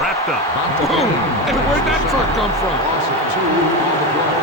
Wrapped up. Boom! Hey, where'd that truck come from? Loss of 2 on the play.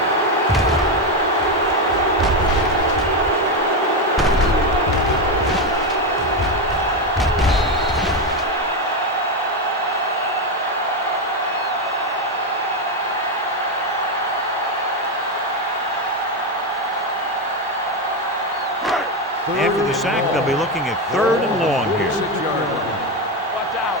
After the sack, they'll be looking at 3rd and long here. Watch out.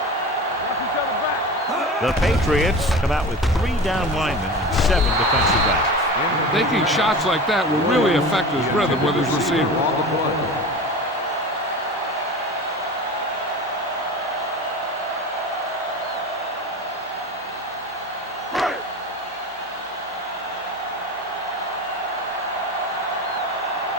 Watch each other back. The Patriots come out with 3 down linemen and 7 defensive backs. Taking shots like that will really affect his rhythm with his receiver.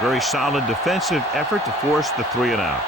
Very solid defensive effort to force the 3 and out.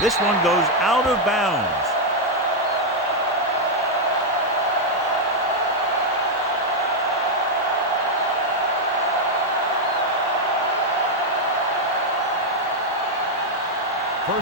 This one goes out of bounds.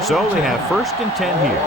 So they have 1st and 10 here.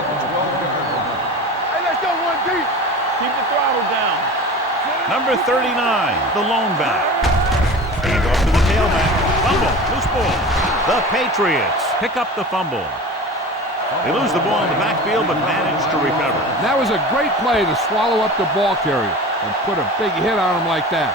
Hey, let's go 1 deep. Keep the throttle down. Number 39, the lone back. And off to the tailback. Fumble, loose ball. The Patriots pick up the fumble. They lose the ball in the backfield, but manage to recover. That was a great play to swallow up the ball carrier and put a big hit on him like that.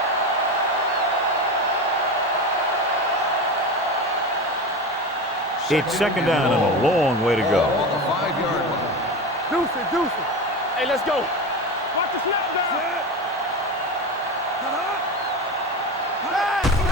It's 2nd down and a long way to go. On the 5-yard line. Deuce it. Hey, let's go. Watch the snap down.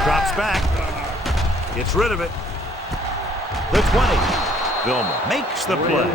Drops back. Gets rid of it. The 20. Vilma makes the play.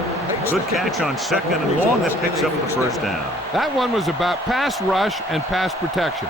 Good catch on 2nd and long that picks up the 1st down. That one was about pass rush and pass protection.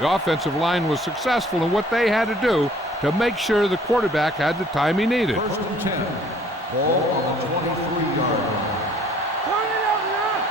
The offensive line was successful in what they had to do to make sure the quarterback had the time he needed. 1st and 10. Ball on the 23-yard line. Turn it out, man.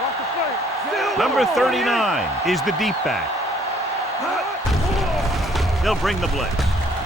Watch the flank. Number 39 is the deep back. They'll bring the blitz.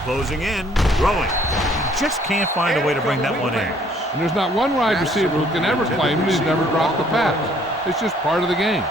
Closing in, throwing. He just can't find a way to bring that one in. And there's not one wide receiver who can ever claim that he's never dropped a pass. It's just part of the game.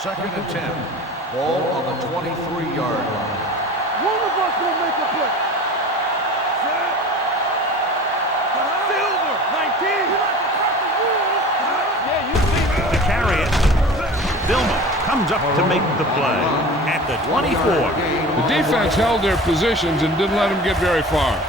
Second and 10. Ball on the 23-yard line. One of us will make a play. Silver, 19. Yeah, you see me. To carry it, Vilma comes up to make the play at the 24. The defense held their positions and didn't let them get very far.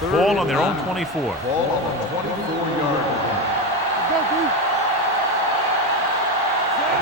Ball on their own 24. Ball on the 24-yard line. Go, dude.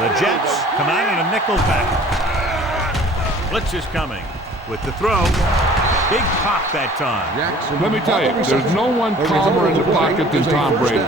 The Jets come out in a nickel pack. Blitz is coming with the throw. Big pop that time. Jackson. Let me tell you, there's no one calmer in the pocket than Tom Brady.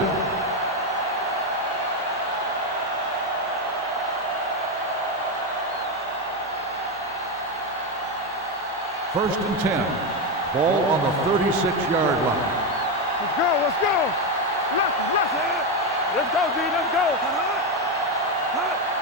First and 10. Ball on the 36-yard line. Let's go. Let's go, D, let's go.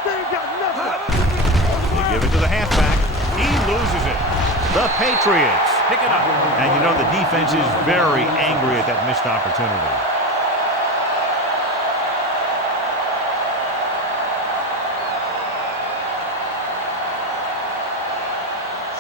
They ain't got nothing. They give it to the halfback. He loses it. The Patriots pick it up. And you know the defense is very angry at that missed opportunity.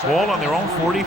Ball on their own 43.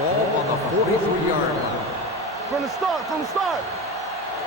Ball on the 43-yard line. From the start.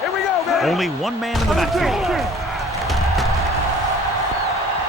Here we go, man. Only one man in the backfield.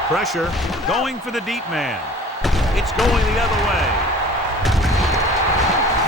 Pressure going for the deep man. It's going the other way.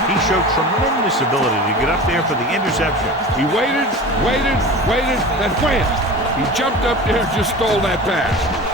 He showed tremendous ability to get up there for the interception. He waited, then wham! He jumped up there and just stole that pass.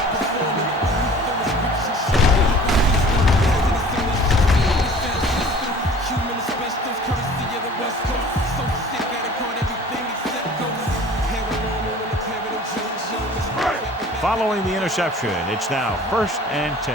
Following the interception, it's now 1st and 10.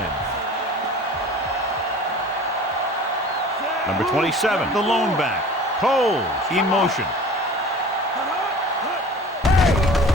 Number 27, the lone back. Coles in motion.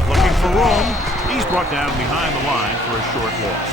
Looking for room. He's brought down behind the line for a short loss.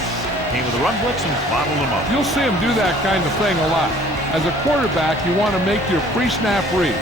Came with a run blitz and bottled him up. You'll see him do that kind of thing a lot. As a quarterback, you want to make your pre-snap read.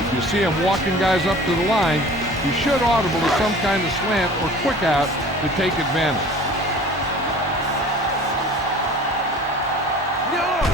If you see him walking guys up to the line, you should audible to some kind of slant or quick out to take advantage.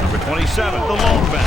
Number 27, the lone back.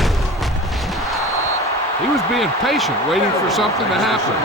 He was being patient, waiting for something to happen.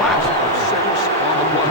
Loss of 6 on the play.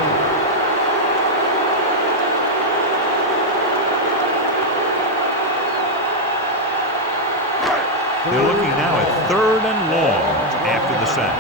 They're looking now at 3rd and long after the sack.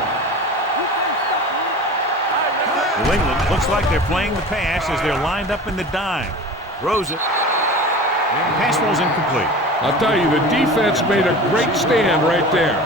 New England looks like they're playing the pass as they're lined up in the dime. Throws it. Pass ball's incomplete. I'll tell you, the defense made a great stand right there.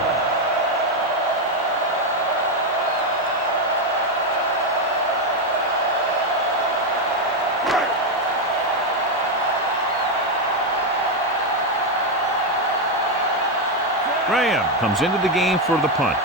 Graham comes into the game for the punt.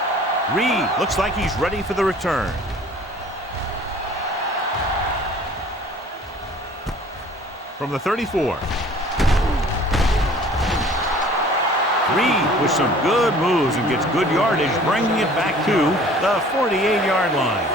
Reed looks like he's ready for the return. From the 34. Reed with some good moves and gets good yardage, bringing it back to the 48-yard line.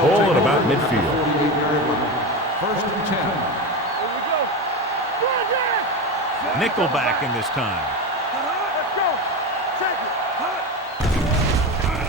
Ball at about midfield. 1st and 10. Here we go. Nickelback in this time. Let's go. Check it.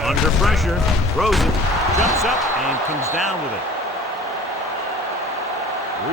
Under pressure, throws it, jumps up, and comes down with it.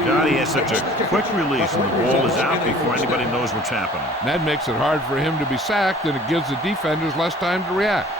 God, he has such a quick release when the ball is out before anybody knows what's happening. That makes it hard for him to be sacked, and it gives the defenders less time to react.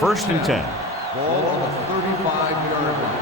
First and 10. Ball on the 35-yard line.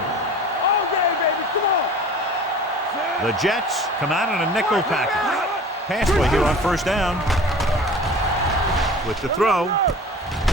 All day, baby. Come on. The Jets come out in a nickel package. Pass play here on 1st down. With the throw.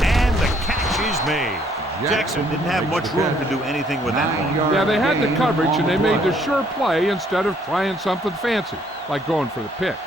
And the catch is made. Jackson didn't have much room to do anything with that one. Yeah, they had the coverage, and they made the sure play instead of trying something fancy, like going for the pick.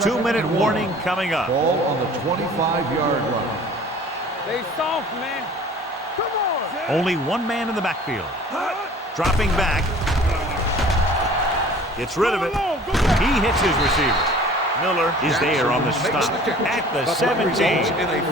Two-minute warning coming up. Ball on the 25-yard line. Stay soft, man. Come on. Only one man in the backfield. Dropping back. Gets rid of it. He hits his receiver. Miller is there on the stop at the 17.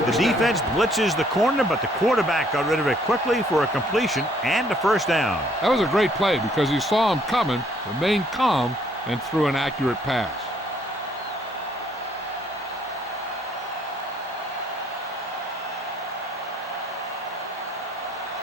The defense blitzes the corner, but the quarterback got rid of it quickly for a completion and a 1st down. That was a great play because he saw him coming, remained calm, and threw an accurate pass.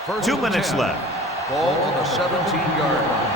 First 2 and minutes 10. left. Ball on the 17-yard line.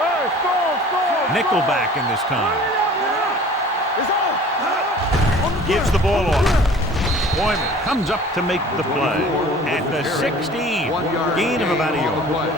Hey, storm. Nickelback in this time. It's on. Gives the ball off. Boyman comes up to make the play at the 16. Gain of about a yard.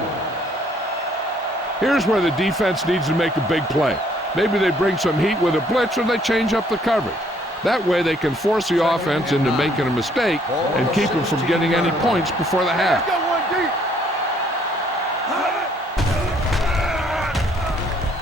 Here's where the defense needs to make a big play. Maybe they bring some heat with a blitz, or they change up the coverage. That way they can force the offense into making a mistake and keep them from getting any points before the half. Got one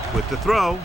deep. With the throw.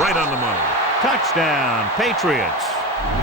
Right on the money. Touchdown, Patriots.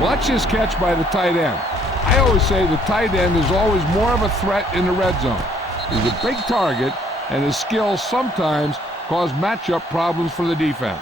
Watch his catch by the tight end. I always say the tight end is always more of a threat in the red zone. He's a big target, and his skills sometimes cause matchup problems for the defense.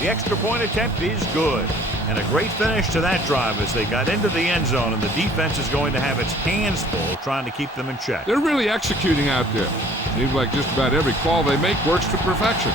The extra point attempt is good. And a great finish to that drive as they got into the end zone, and the defense is going to have its hands full trying to keep them in check. They're really executing out there. Seems like just about every call they make works to perfection.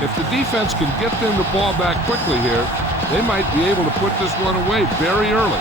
If the defense can get them the ball back quickly here, they might be able to put this one away very early.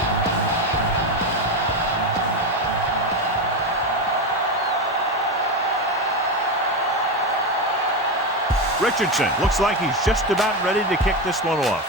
Richardson looks like he's just about ready to kick this one off.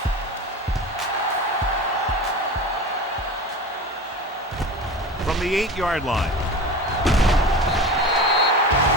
From the 8-yard line.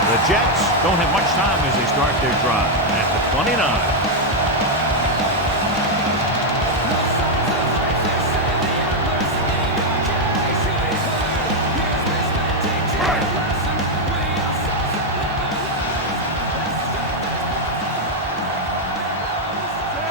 The Jets don't have much time as they start their drive at the 29.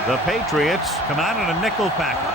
The Patriots come out in a nickel package.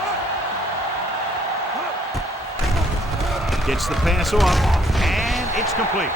Gets the pass off, and it's complete.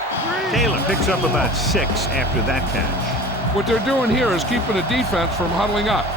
Taylor picks up about 6 after that catch. What they're doing here is keeping the defense from huddling up.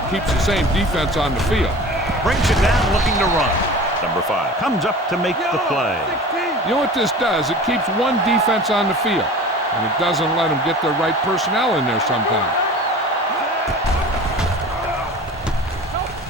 It keeps the same defense on the field. Brings it down looking to run. Number 5 comes up to make the play. You know what this does? It keeps one defense on the field, and it doesn't let them get the right personnel in there sometimes.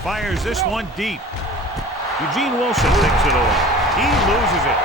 Fires this one deep. Eugene Wilson picks it off. He loses it.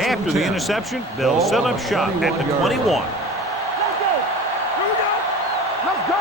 After the interception, they'll set up shop at the 21. Let's go. Here we go. Let's go.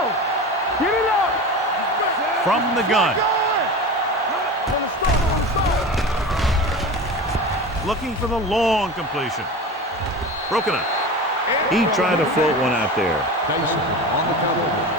Get it up. From the gun. Looking for the long completion. Broken up. He tried to float one out there. On the cover.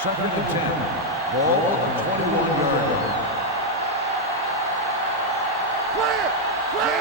Second and 10. Ball on the 21-yard line.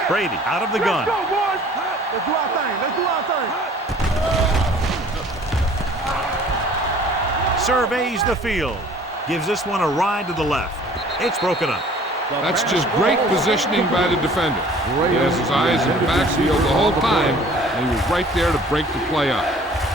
Brady out of the gun. Let's go, boys. Let's do our thing. Let's do our thing. Surveys the field. Gives this one a ride to the left. It's broken up. That's just great positioning by the defender. He has his eyes in the backfield the whole time, and he was right there to break the play up.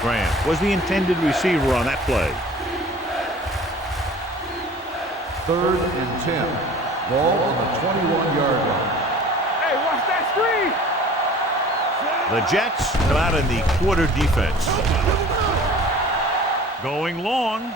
Graham was the intended receiver on that play. Third and 10. Ball on the 21-yard line. Hey, watch that screen. The Jets come out in the quarter defense. Going long.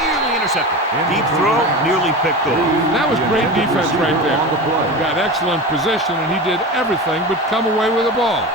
Nearly intercepted. Deep throw, nearly picked off. That was great defense right there. He got excellent position, and he did everything but come away with the ball.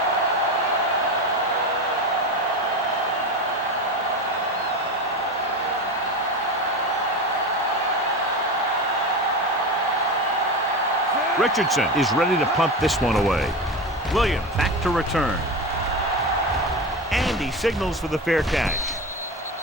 Richardson is ready to punt this one away. Williams back to return. And he signals for the fair catch.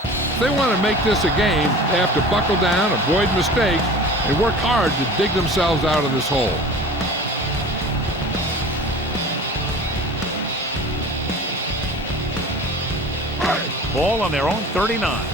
If they want to make this a game, they have to buckle down, avoid mistakes, and work hard to dig themselves out of this hole. Ball on their own 39.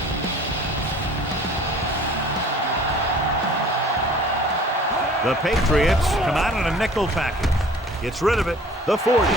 The Patriots come out in a nickel package. Gets rid of it. The 40. The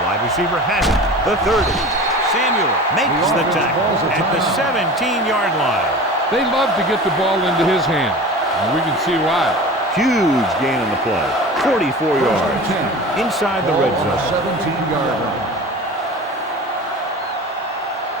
wide receiver has it. The 30. Samuel makes the tackle at the 17-yard line. They love to get the ball into his hands, and we can see why. Huge gain on the play. 44 yards. Inside the red zone. 17-yard line.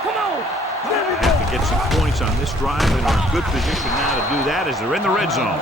Come on. Have to get some points on this drive and are in good position now to do that as they're in the red zone.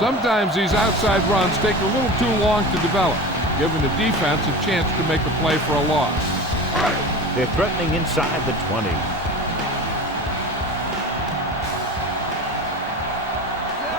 Sometimes these outside runs take a little too long to develop, giving the defense a chance to make a play for a loss. They're threatening inside the 20.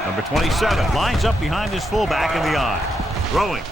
Number 27 lines up behind his fullback in the eye. Throwing.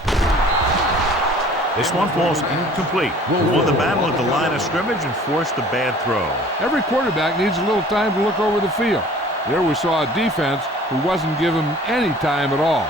This one falls incomplete. Won the battle at the line of scrimmage and forced a bad throw. Every quarterback needs a little time to look over the field. There we saw a defense who wasn't given any time at all.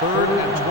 Third and 12.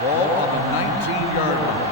Ball on the 19-yard line.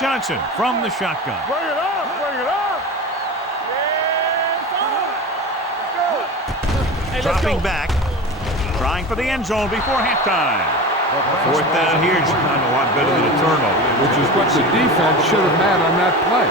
Johnson from the shotgun. Bring it up. Bring it up. Yeah, Dropping back. Trying for the end zone before halftime. Fourth down here is not a lot better than a turnover. Which is what the defense should have had on that play.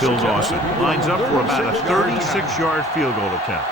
Phil Dawson lines up for about a 36-yard field goal attempt.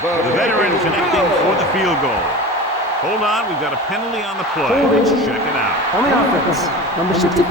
The veteran connecting for the field goal. Hold on, we've got a penalty on the play. Let's check it out. On the offense, number 65.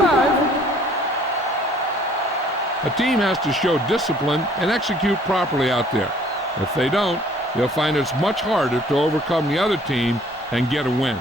A team has to show discipline and execute properly out there. If they don't, they'll find it's much harder to overcome the other team and get a win.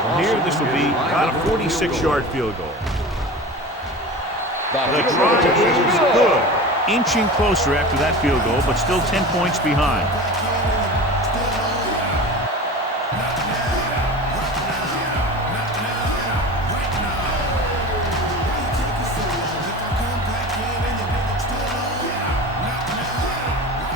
From here, this will be about a 46-yard field goal. The drive is good. Inching closer after that field goal, but still 10 points behind.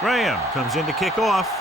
Graham comes in to kick off.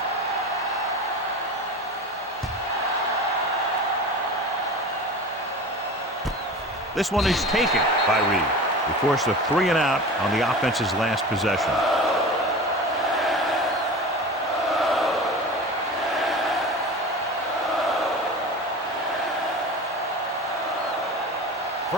This one is taken by Reed. He forced a 3-and-out on the offense's last possession.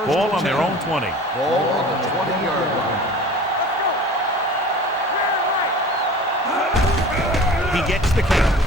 Ball on their own 20. Ball on the 20-yard line. He gets the count.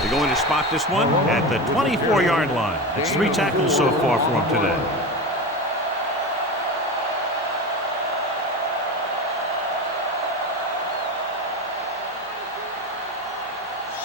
They're going to spot this one at the 24-yard line. That's 3 tackles so far for him today.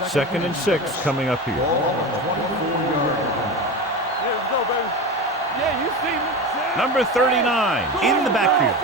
Second and 6 coming up here. Ball on the 24-yard line. Yeah, let's go, baby. Yeah, you see me. Number 39 in the backfield.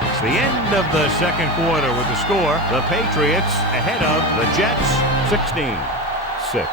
It's the end of the second quarter with the score. The Patriots ahead of the Jets 16-6.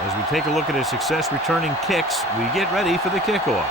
As we take a look at his success returning kicks, we get ready for the kickoff.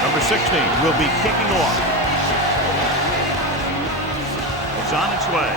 Number 16 will be kicking off. It's on its way.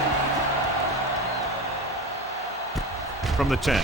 From the 10.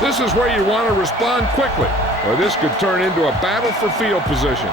This is where you want to respond quickly, or this could turn into a battle for field position.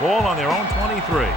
Ball on their own 23.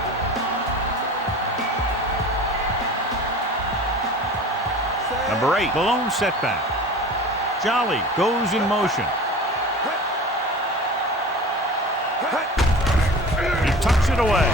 Number 8, the lone setback. Jolly goes in motion. He tucks it away.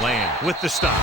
Land with the stop.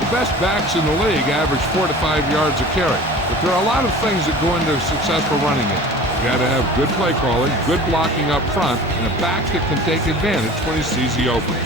The best backs in the league average 4 to 5 yards a carry, but there are a lot of things that go into a successful running game. You got to have good play calling, good blocking up front, and a back that can take advantage when he sees the opening.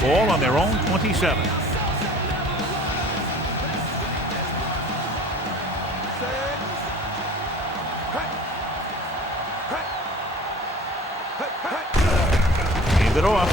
Ball on their own 27. It off.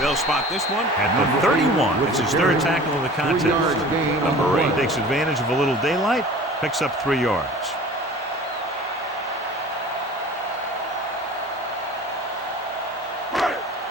They'll spot this one at number 31. It's his third tackle of the contest. Number 8 takes advantage of a little daylight, picks up 3 yards.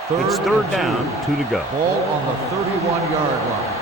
It's third down, 2 to go. Ball on the 31-yard line.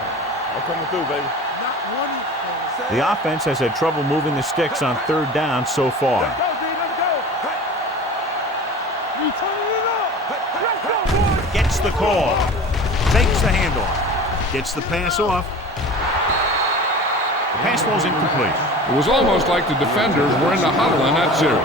I'm coming through, baby. The offense has had trouble moving the sticks on third down so far. Let's go, D. Let's go. You turning it up. Let's go, boy. Gets the call. Takes the handoff. Gets the pass off. The pass falls incomplete. It was almost like the defenders were in the huddle in that series.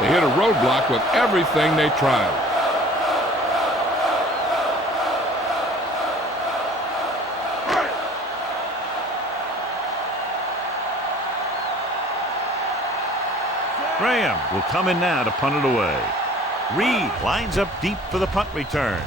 They hit a roadblock with everything they tried. Graham will come in now to punt it away. Reed lines up deep for the punt return.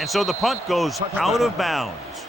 And so the punt goes out of bounds.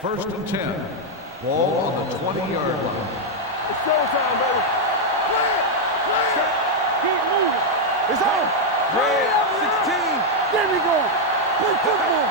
First and 10. Ball on the 20-yard line. It's showtime, baby. Play it. Play it. Keep moving. It's on. Red 16. There we go. Play football.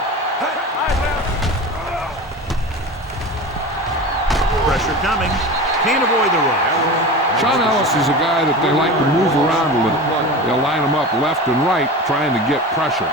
Pressure coming. Can't avoid the rush. Sean Ellis is a guy that they like to move around a little. They'll line him up left and right trying to get pressure.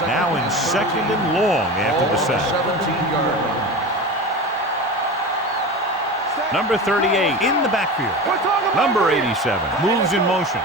Now in second and long after the set. 17-yard line. Number 38 in the backfield. Number 87 moves in motion.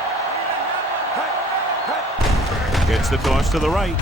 Gets the toss to the right.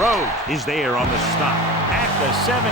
Rhodes is there on the stop at the 17.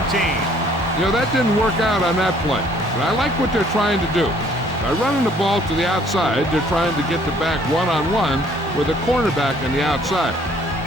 You know, that didn't work out on that play, but I like what they're trying to do. By running the ball to the outside, they're trying to get the back one-on-one with a cornerback on the outside.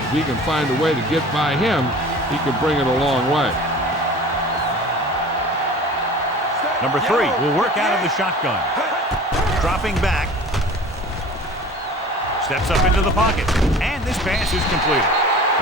If he can find a way to get by him, he can bring it a long way. Number 3 will work out of the shotgun. Dropping back. Steps up into the pocket. And this pass is completed.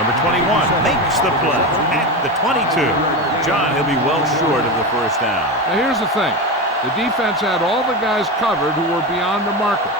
Number 21 makes the play at the 22. John, he'll be well short of the first down. Now here's the thing. The defense had all the guys covered who were beyond the marker.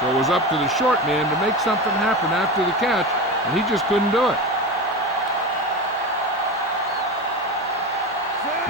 So it was up to the short man to make something happen after the catch, and he just couldn't do it.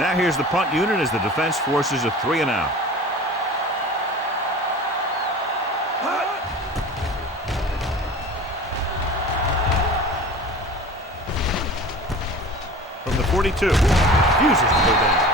Now here's the punt unit as the defense forces a 3-and-out. From the 42, refuses to go down.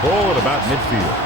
Ball at about midfield.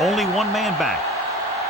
Only one man back.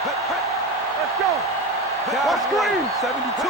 Let's go. Let's screen. 72.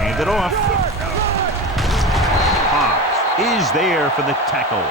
Hand it off. Hobbs is there for the tackle.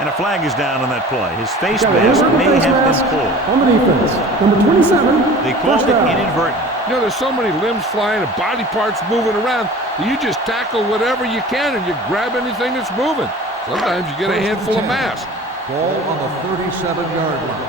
And a flag is down on that play. His face mask may have been pulled. On the defense, number 27. They called it inadvertent. You know, there's so many limbs flying and body parts moving around that you just tackle whatever you can and you grab anything that's moving. Sometimes you get a handful of mass. Ball on the 37-yard line.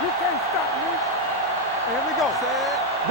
You can't stop me. Here we go.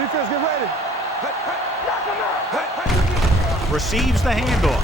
Defense, get ready. Knock him out. Receives the handoff.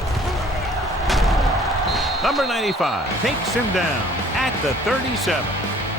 Number 95 takes him down at the 37.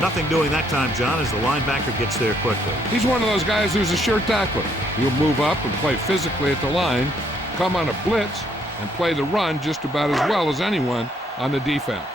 Nothing doing that time, John, as the linebacker gets there quickly. He's one of those guys who's a sure tackler. He'll move up and play physically at the line, come on a blitz, and play the run just about as well as anyone on the defense.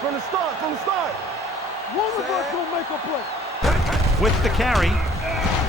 From the start. One of us will make a play. With the carry,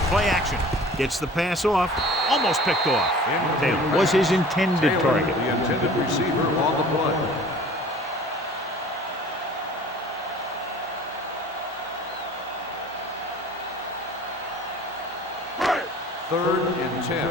play action. Gets the pass off, almost picked off. Taylor was his intended target. The intended receiver on the play. Third and 10.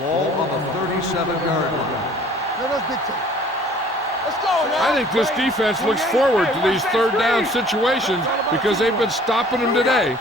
Ball on the 37-yard line. Let us dictate. Let's go, man. I think this defense looks forward to these third down situations because they've been stopping them today.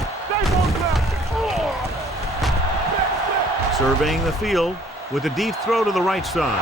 Surveying the field with a deep throw to the right side.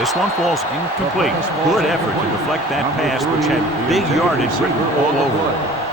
This one falls incomplete. Good effort to deflect that pass, which had big yardage written all over it.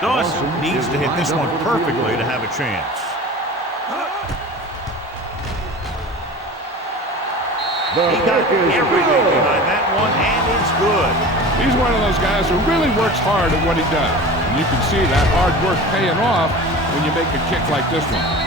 Dawson needs to hit this one perfectly to have a chance. He got everything behind that one, and it's good. He's one of those guys who really works hard at what he does. And you can see that hard work paying off when you make a kick like this one.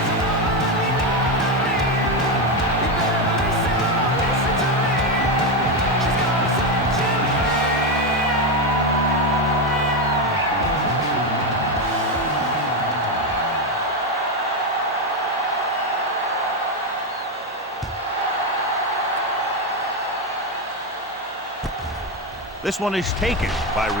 This one is taken by Reed.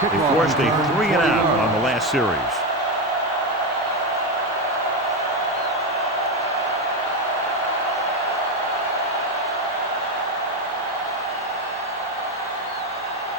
They forced a 3-and-out on the last series.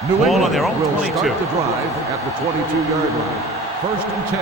New Ball England on their own will 22. start the drive at the 22-yard line. First and 10. Be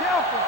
careful.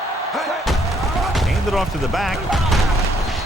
Hand it off to the back.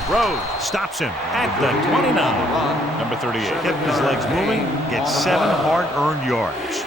Rhodes stops him at the 29. Number 38 kept his legs moving, gets 7 hard-earned yards.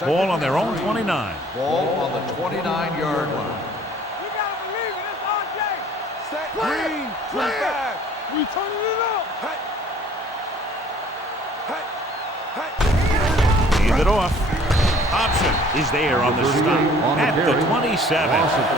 Ball on their own 29. Ball on the 29-yard line. You gotta believe it. It's RJ. Set green. Drop back. We turning it up. Hand it off. Hobson is there on the stop at the 27.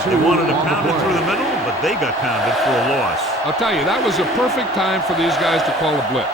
They wanted to pound it through the middle, but they got pounded for a loss. I'll tell you, that was a perfect time for these guys to call a blitz.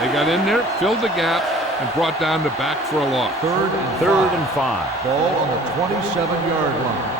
They got in there, filled the gap, and brought down the back for a loss. Third and 5. Ball on the 27-yard line.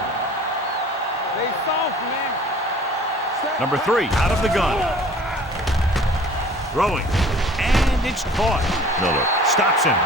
They soft, man. Number 3 out of the gun. Throwing. And it's caught. Miller stops him.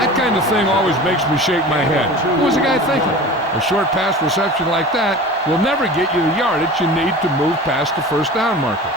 That kind of thing always makes me shake my head. What was the guy thinking? A short pass reception like that will never get you the yardage you need to move past the first down marker.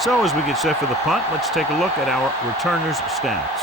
So as we get set for the punt, let's take a look at our returners' stats.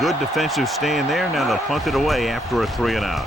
Good defensive stand there. Now they'll punt it away after a 3-and-out.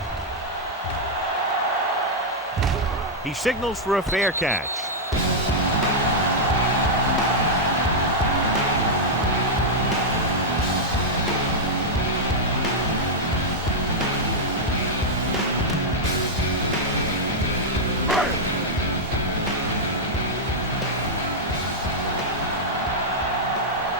He signals for a fair catch.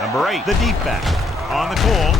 Number 8, the deep back. On the call.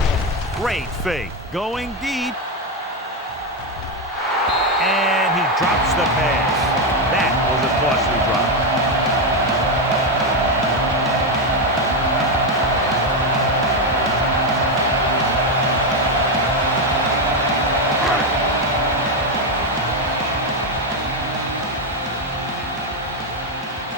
Great fake. Going deep. And he drops the pass. That was a costly drop.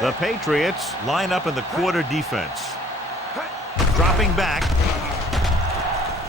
The Patriots line up in the quarter defense. Dropping back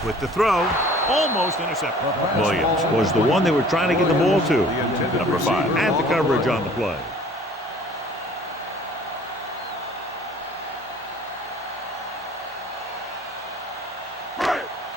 with the throw. Almost intercepted. Williams was the one they were trying to get the ball to. Number 5 had the coverage on the play.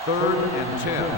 Third and 10.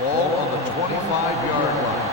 Ball on the 25-yard line.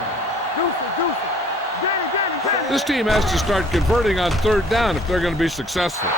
This team has to start converting on third down if they're going to be successful.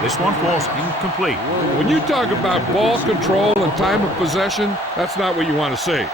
This one falls incomplete. When you talk about ball control and time of possession, that's not what you want to see.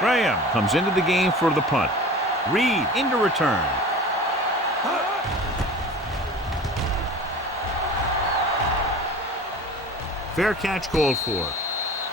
Graham comes into the game for the punt. Reed into return. Fair catch called for.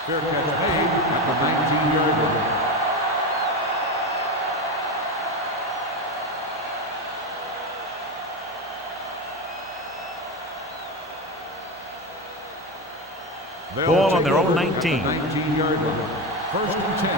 Fair catch made at the 19-yard line. Ball on their own 19. 19-yard line. First and 10.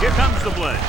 Here comes the blitz.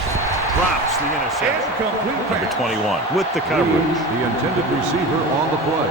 Drops the interception. Number 21 with the coverage. The intended receiver on the play.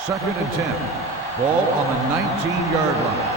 Second and 10. Ball on the 19-yard line.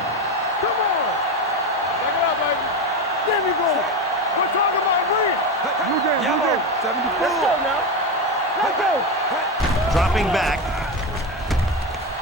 Come on. Check it out, baby. There we go. We're talking about green. You game. 74. Let's go now. Let's go. Dropping back.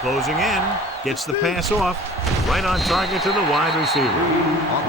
Closing in. Gets the pass off. Right on target to the wide receiver.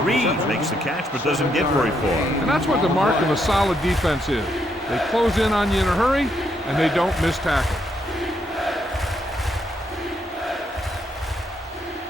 Reed makes the catch but doesn't get very far. And that's what the mark of a solid defense is. They close in on you in a hurry, and they don't miss tackle.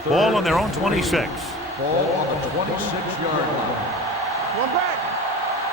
Ball on their own 26. Ball on the 26-yard line. One back.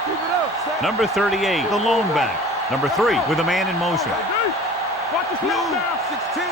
Keep it up. Set. Number 38, the lone back. Number 3 with a man in motion. Watch the slow down. 16.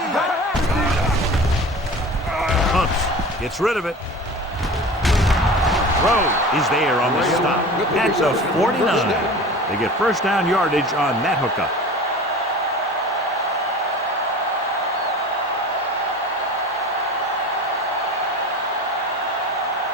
Hunts gets rid of it. Rhodes is there on the stop. That's a 49. They get first down yardage on that hookup.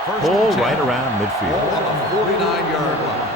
Ball right around midfield. Ball on the 49-yard line.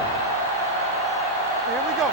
Here we go.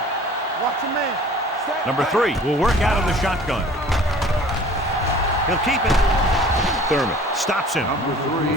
Watch your man. Number 3 will work out of the shotgun. He'll keep it. Thurman stops him.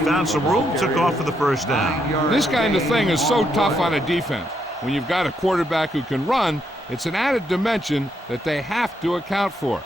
Found some room, took off for the first down. This kind of thing is so tough on a defense. When you've got a quarterback who can run, it's an added dimension that they have to account for.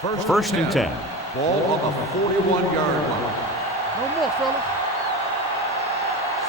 First and 10. Ball on the 41-yard line. No more, fellas.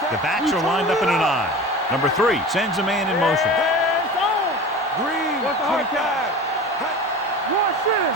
The backs are lined up in an eye. Number 3 sends a man in motion. Hands on. Green. What's the hard count? Rush in.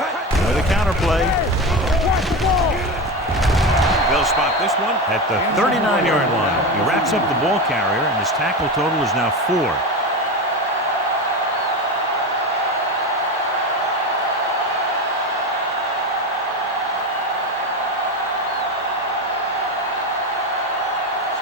With a counterplay. Watch the ball. They'll spot this one at the 39-yard line. He wraps up the ball carrier, and his tackle total is now 4.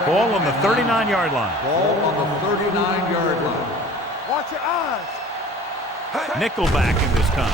Ball on the 39-yard line. Ball on the 39-yard line. Watch your eyes. Nickelback in this time.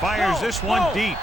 Fires this one deep.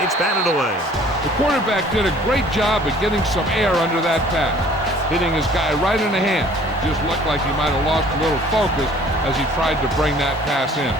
It's batted away. The quarterback did a great job of getting some air under that pass, hitting his guy right in the hand. It just looked like he might have lost a little focus as he tried to bring that pass in.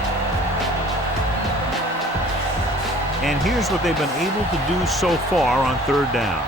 And here's what they've been able to do so far on third down.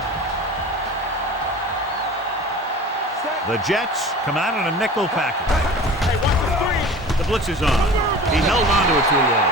The Jets come out in a nickel package. Hey, watch the screen. The blitz is on. He held on to it too long.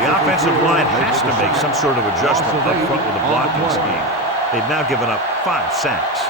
The offensive line has to make some sort of adjustment up front with a blocking scheme. They've now given up 5 sacks.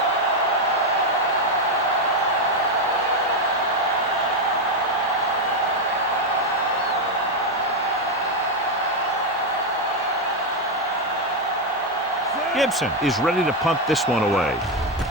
Gibson is ready to punt this one away.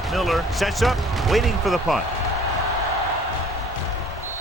Miller sets up, waiting for the punt.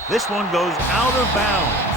This one goes out of bounds.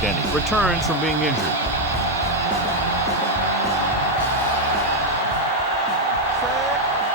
Denny returns from being injured.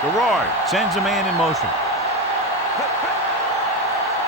Garrard sends a man in motion.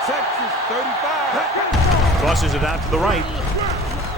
Texas 35. Tosses it out to the right.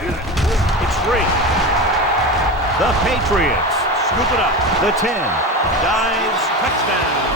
It's free. The Patriots scoop it up. The 10. Dives. Touchdown.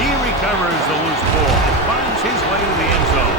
He recovers the loose ball and finds his way to the end zone.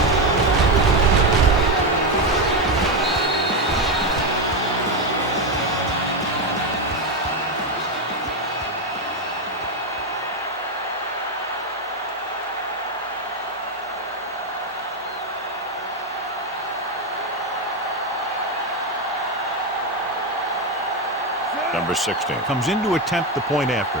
Number 16 comes in to attempt the point after.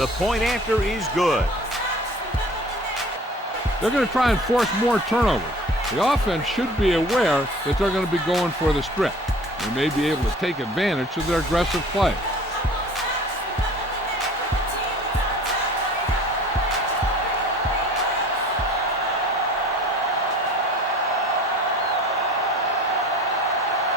The point after is good. They're going to try and force more turnovers. The offense should be aware that they're going to be going for the strip. They may be able to take advantage of their aggressive play.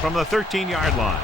From the 13-yard line.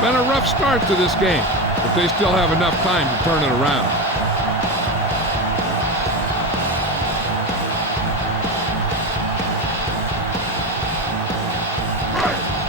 Been a rough start to this game, but they still have enough time to turn it around.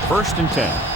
First and 10.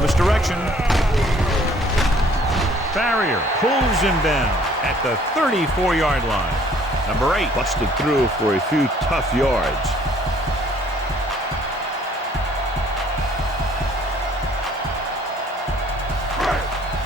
Misdirection. Barrier pulls him down at the 34-yard line. Number 8 busted through for a few tough yards.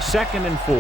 Second and 4.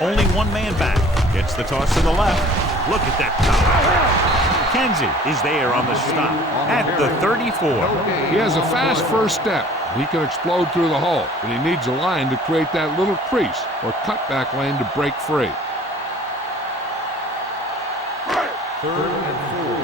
Only one man back. Gets the toss to the left. Look at that power. McKenzie is there on the stop at the 34. He has a fast first step. He can explode through the hole, but he needs a line to create that little crease or cutback lane to break free. 3rd and 4.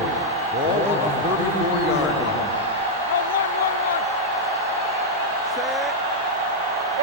Ball on the 34-yard line. Set.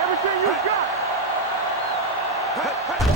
Everything you got.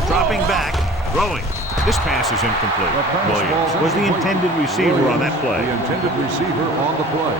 Dropping back, throwing. This pass is incomplete. Williams was the intended receiver on that play. The intended receiver on the play.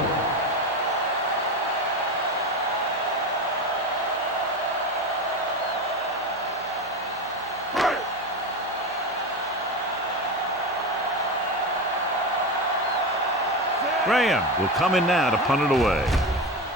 Graham will come in now to punt it away.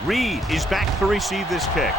Reed is back to receive this kick.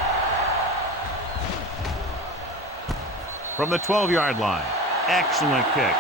From the 12-yard line. Excellent kick.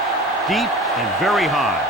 Deep and very high.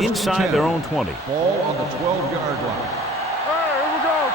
Inside their own 20. Ball on the 12-yard line. All right, here we go.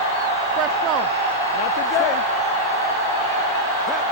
Fresh start. Not today.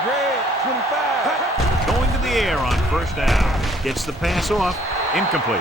Red, 25. Going to the air on first down. Gets the pass off. Incomplete.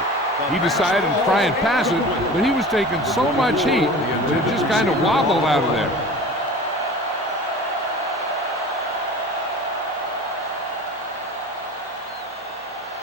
He decided to try and pass it, but he was taking so much heat that it just kind of wobbled out of there.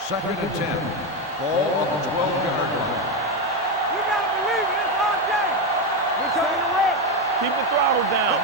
Second and 10. Ball on the 12-yard line. You gotta believe it. It's our day. We're coming to red. Keep the throttle down.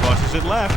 Tosses it left.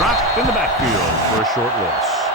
Dropped in the backfield for a short loss.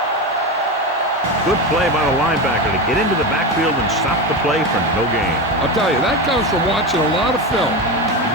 Good play by the linebacker to get into the backfield and stop the play for no gain. I'll tell you, that comes from watching a lot of film,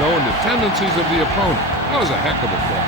knowing the tendencies of the opponent. That was a heck of a play.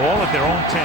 Ball at their own 10.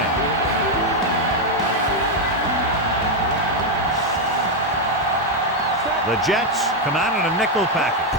The Jets come out in a nickel package.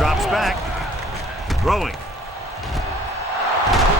Drops back. Throwing.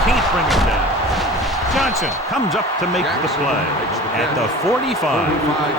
Can't bring him down. Johnson comes up to make the play. At the 45,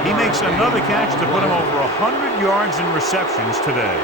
he makes another catch to put him over 100 yards in receptions today.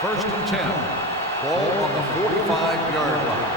First and 10. Ball on the 45-yard line.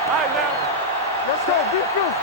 All right, now. Let's go. Defense.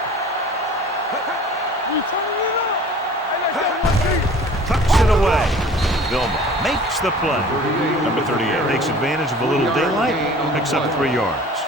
We turning it up. Hey, let's get one team. Tucks it away. Vilma makes the play. Number 38 takes advantage of a little daylight, picks up 3 yards.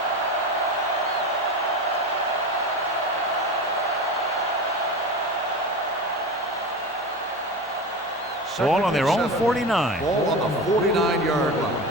Ball on their own 49. Ball on the 49-yard line.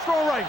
Strong right.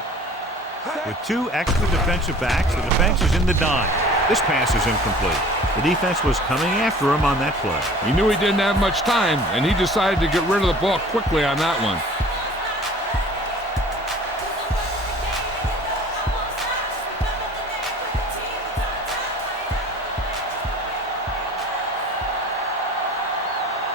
With 2 extra defensive backs, the defense is in the dime. This pass is incomplete. The defense was coming after him on that play. He knew he didn't have much time, and he decided to get rid of the ball quickly on that one.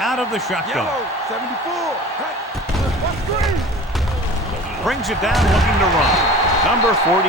Out of the shotgun. Yellow, 74. Brings it down looking to run. Number 43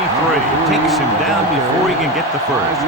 takes him down before he can get the first.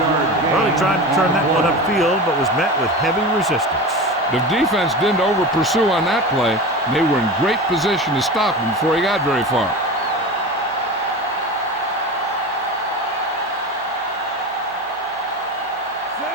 Early tried to turn that one upfield, but was met with heavy resistance. The defense didn't over-pursue on that play, and they were in great position to stop him before he got very far.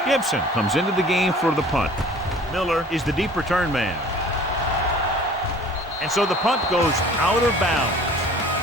Gibson comes into the game for the punt. Miller is the deep return man. And so the punt goes out of bounds.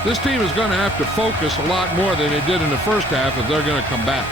This team is going to have to focus a lot more than they did in the first half if they're going to come back.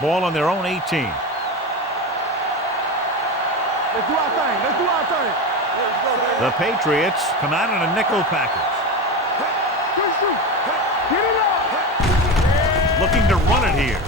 Ball on their own 18. Let's do our thing. Let's do our thing. The Patriots come out in a nickel package. Good shoot. Get it up. Looking to run it here.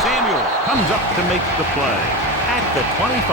Samuel comes up to make the play at the 25.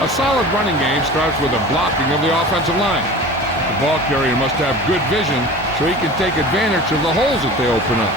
A solid running game starts with a blocking of the offensive line. The ball carrier must have good vision so he can take advantage of the holes that they open up.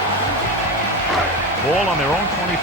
Ball on their own 25.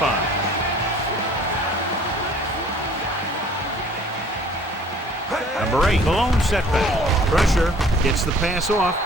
Number 8, the lone setback. Pressure, gets the pass off.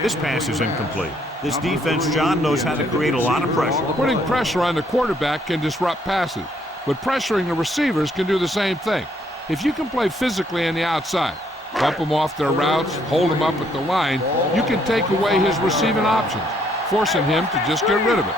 This pass is incomplete. This defense, John, knows how to create a lot of pressure. Putting pressure on the quarterback can disrupt passes, but pressuring the receivers can do the same thing. If you can play physically on the outside, bump them off their routes, hold them up at the line, you can take away his receiving options, forcing him to just get rid of it.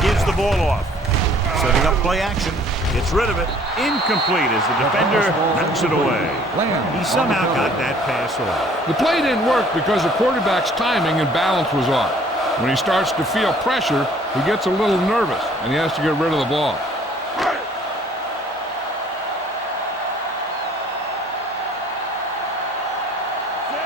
Gives the ball off. Setting up play action. Gets rid of it. Incomplete as the defender knocks it away. He somehow got that pass off. The play didn't work because the quarterback's timing and balance was off. When he starts to feel pressure, he gets a little nervous, and he has to get rid of the ball.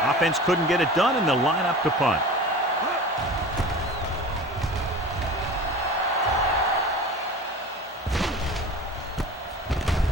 Offense couldn't get it done, and they'll line up to punt.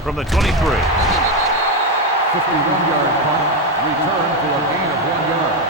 From the 23. 51-yard punt, return for a gain of 1 yard.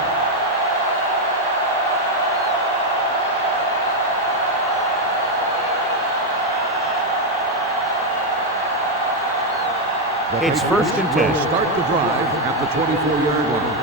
It's first and 10. Start the drive at the 24-yard line.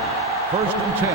First and 10.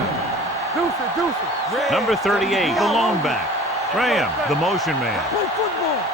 Deuces. Number 38, the lone back. Graham, the motion man. Play football.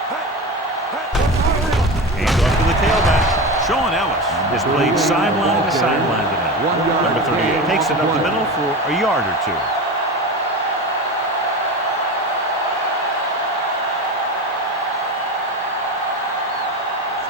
Hands off to the tailback. Sean Ellis is played sideline to sideline tonight. Number 38 takes it up the middle for a yard or two.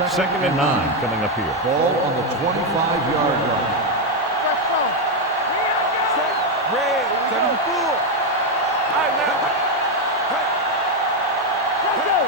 Second and 9 coming up here. Ball on the 25-yard line. Let's go. Red, 74. All right, now. Let's go.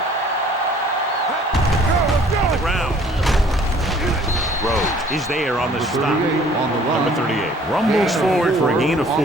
On the ground. Rhodes is there on the stop. On the run. Number 38 rumbles forward for a gain of 4.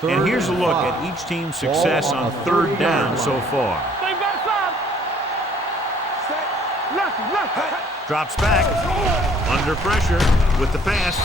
And here's a look at each team's success on third down so far. Stay back side. Left. Drops back. Under pressure with the pass.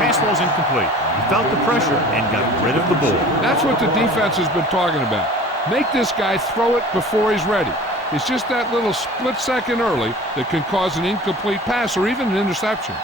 Pass falls incomplete. He felt the pressure and got rid of the ball. That's what the defense has been talking about. Make this guy throw it before he's ready. It's just that little split second early that can cause an incomplete pass or even an interception.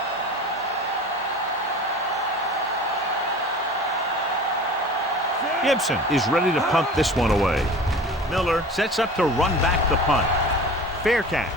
Gibson is ready to punt this one away. Miller sets up to run back the punt. Fair catch.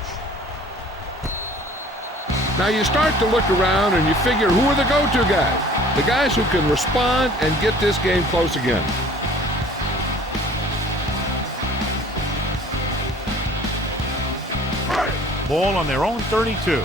Now you start to look around and you figure, who are the go-to guys? The guys who can respond and get this game close again. Ball on their own 32.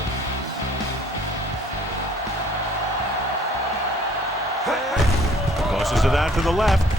Tosses it out to the left.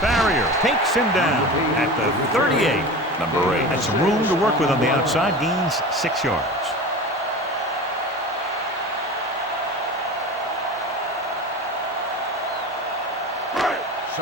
Barrier takes him down at the 38. Number 8 has some room to work with on the outside, gains 6 yards.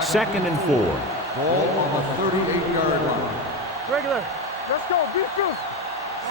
Second and 4. Ball on the 38-yard line. Regular. Let's go. Beat you.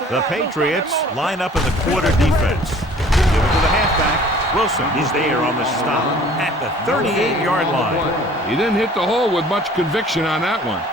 The Patriots line up in the quarter defense. Give it to the halfback. Wilson is there on the stop at the 38-yard line. He didn't hit the hole with much conviction on that one.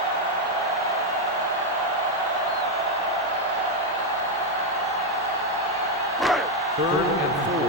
Third and 4.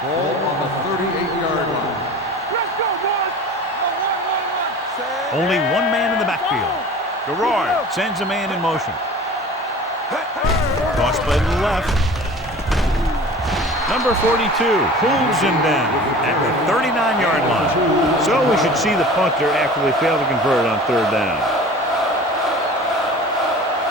Ball on the 38-yard line. Let's go, boys. Only one man in the backfield. Garrard sends a man in motion. Toss play to the left. Number 42 pulls him down at the 39-yard line. So we should see the punter after they fail to convert on third down.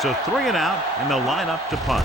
So 3 and out, and they'll line up to punt.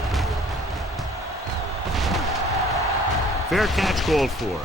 Fair catch called for.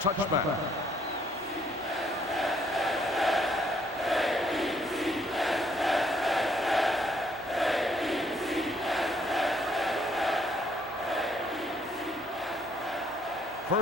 Touchback.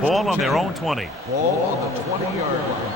Ball on their own 20. Ball on the 20-yard line.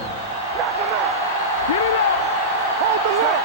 Get it out. Hold the leg.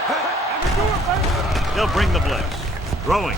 Let me do it, baby. They'll bring the blitz. Throwing.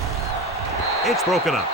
It's broken up.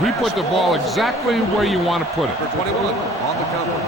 He put the ball exactly where you want to put it. Number 21 on the cover.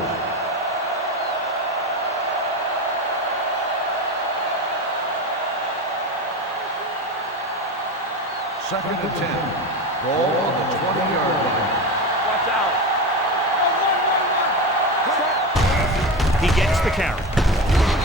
Second and 10. Ball on the 20-yard line. Watch out. He gets the carry.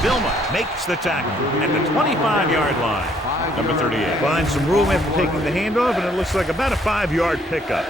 Vilma makes the tackle at the 25-yard line. Number 38 finds some room after taking the handoff, and it looks like about a 5-yard pickup.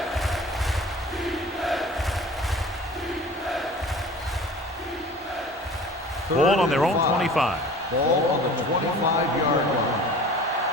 Ball on their own 25. Ball on the 25-yard line.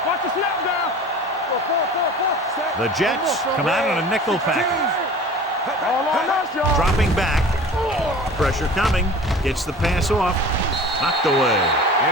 Watch the snap down. The Jets come out on a nickel package. All on us, y'all. Dropping back. Pressure coming. Gets the pass off. Knocked away.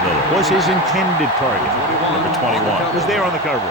Miller was his intended target. Number 21 was there on the coverage.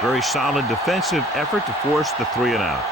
Very solid defensive effort to force the 3-and-out.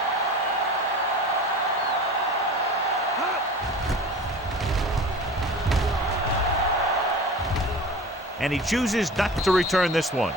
And he chooses not to return this one.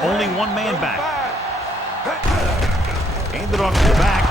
Only one man back. Handed off to the back.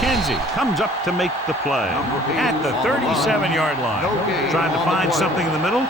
Kenzie comes up to make the play at the 37-yard line. Trying to find something in the middle.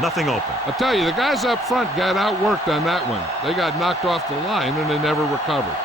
Nothing open. I tell you, the guys up front got outworked on that one. They got knocked off the line and they never recovered.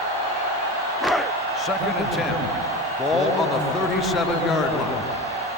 Second and 10. Ball on the 37-yard line.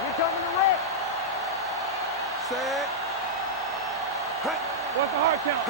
Here coming the red. Set. What's the hard count?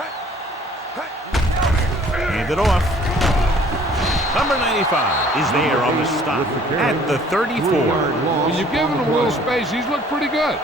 Handed off. Number 95 is there on the stop at the 34. When you've given him a little space, he's looked pretty good,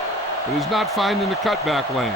but he's not finding the cutback lane.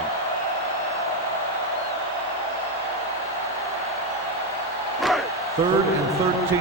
Third and 13.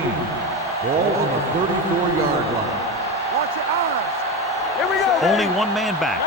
Ball on the 34-yard line. Watch your eyes. Here we go. Only one man back.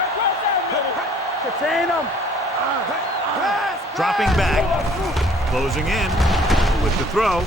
Contain them. Dropping back. Closing in with the throw.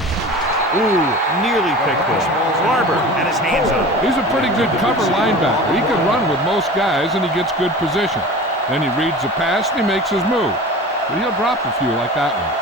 Ooh, nearly picked off. Barber had his hands up. He's a pretty good cover linebacker. He can run with most guys, and he gets good position. Then he reads the pass, and he makes his move. But he'll drop a few like that one.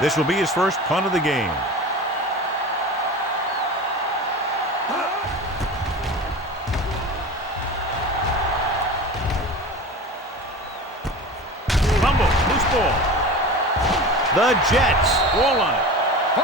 This will be his first punt of the game. The Jets roll on it.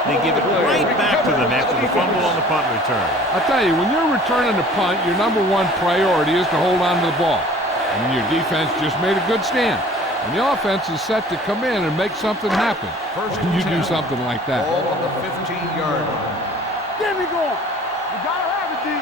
They give it right back to them after the fumble on the punt return. I tell you, when you're returning a punt, your number one priority is to hold on to the ball. And your defense just made a good stand. And the offense is set to come in and make something happen. First and you do something like that. Ball on the 15-yard line. Get me going. You gotta have it, D.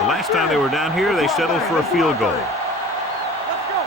The last time they were down here, they settled for a field goal. Let's go.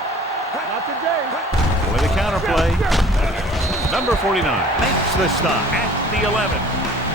Not today. With a counterplay. Number 49 makes the stop at the 11.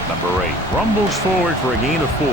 Number 8 rumbles forward for a gain of 4.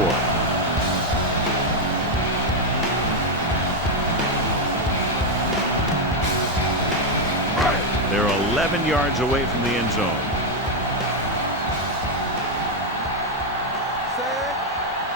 They're 11 yards away from the end zone.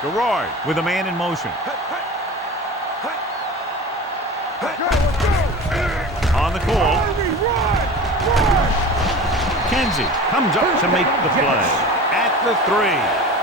Garrard with a man in motion. On the call. Kenzie comes up to make the play at the 3.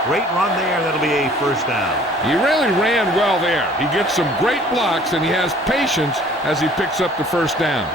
Great run there. That'll be a first down. He really ran well there. He gets some great blocks, and he has patience as he picks up the first down.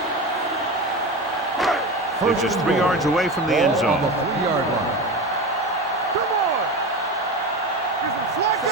They're just 3 yards away from the end zone. On the 3-yard line. Come on.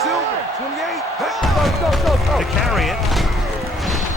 Silver, 28. To carry it.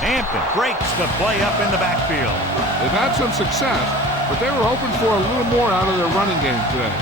Hampton breaks the play up in the backfield. They've had some success, but they were hoping for a little more out of their running game today.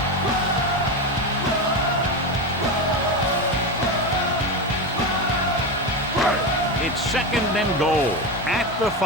It's 2nd and goal at the 5.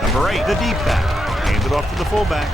Number 8, the deep back. Hands it off to the fullback.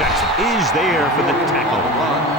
Jackson is there for the tackle.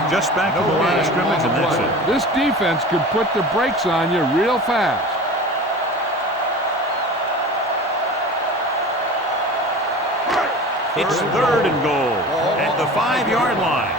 Just back to the line of scrimmage, and that's it. This defense could put the brakes on you real fast. It's 3rd and goal at the 5-yard line.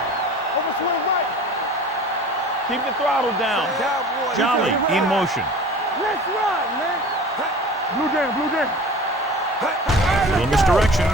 Overswing right. Keep the throttle down. Jolly in motion. Let's ride, man. Blue jam, blue jam. A little misdirection.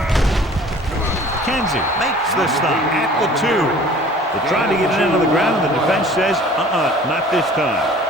Kenzie makes the stop at the 2. They're trying to get it into the ground, and the defense says, not this time.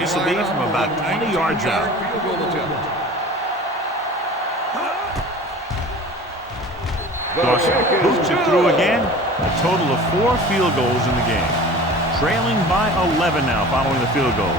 This will be from about 20 yards out. Field goal attempt. Dawson boots it through again. A total of 4 field goals in the game. Trailing by 11 now following the field goal.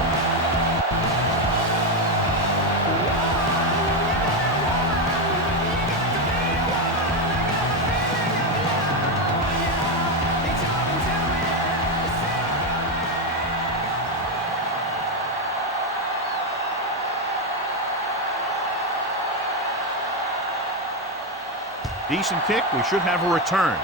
Decent kick. We should have a return.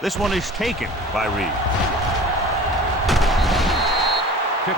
This one is taken by Reed.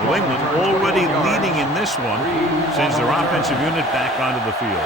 New England already leading in this one, sends their offensive unit back onto the field.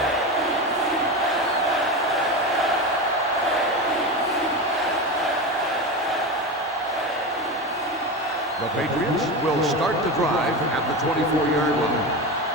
The Patriots will start the drive at the 24-yard line.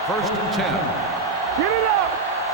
1st and 10. Get it up.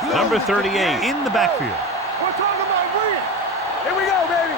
Number 38 in the backfield. We're talking about Reed. Here we go, baby.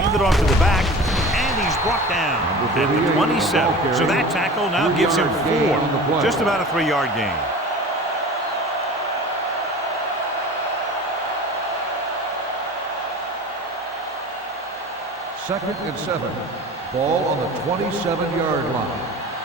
Handed off to the back, and he's brought down at the 27. So that tackle now gives him 4. Just about a 3-yard gain. Second and 7. Ball on the 27-yard line.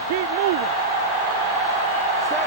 Keep moving.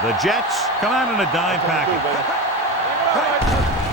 The Jets come out in a dime package.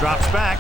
Drops back.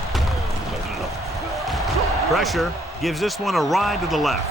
Pressure gives this one a ride to the left.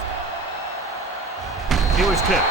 He was tipped.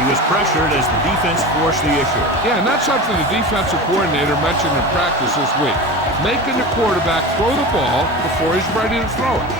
He was pressured as the defense forced the issue. Yeah, and that's something the defensive coordinator mentioned in practice this week. Making the quarterback throw the ball before he's ready to throw it.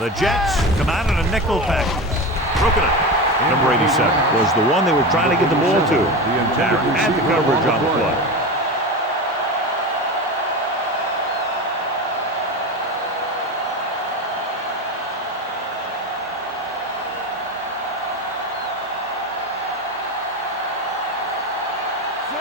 The Jets come out in a nickel package. Broken up. Number 87 was the one they were trying to get the ball to. Darren had the coverage on the play.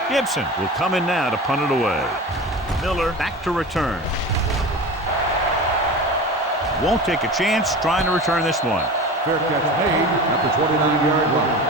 Gibson will come in now to punt it away. Miller back to return. Won't take a chance trying to return this one. Fair catch made at the 29-yard line.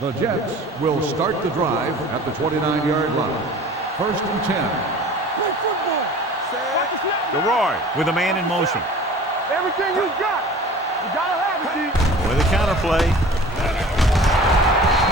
The Jets will start the drive at the 29-yard line. 1st and 10. Play football. Garrard with a man in motion. Everything you got. You gotta have it, D. With a counterplay.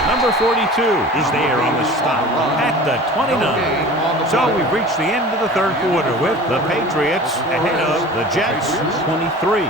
Number 42 is there on the stop at the 29. So we've reached the end of the 3rd quarter with the Patriots ahead of the Jets 23-12.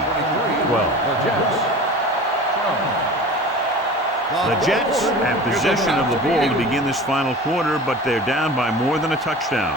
The Jets have possession of the ball to begin this final quarter, but they're down by more than a touchdown.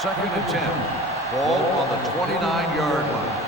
2nd and 10. Ball on the 29-yard line.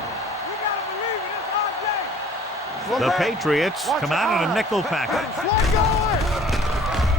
The Patriots come out in a nickel package.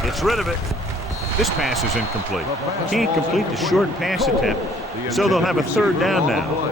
Gets rid of it. This pass is incomplete. Can't complete the short pass attempt, so they'll have a 3rd down now.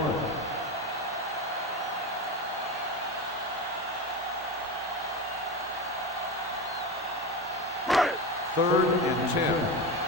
Third and 10.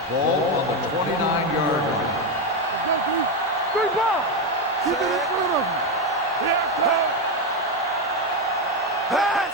Ball on the 29-yard line. Keep it in front of me.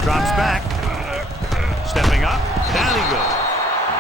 Drops back. Stepping up. Down he goes.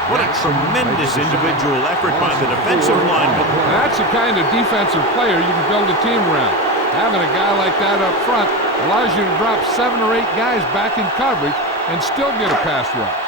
What a tremendous individual effort by the defensive lineman. That's the kind of defensive player you can build a team around. Having a guy like that up front allows you to drop 7 or 8 guys back in coverage and still get a pass rush.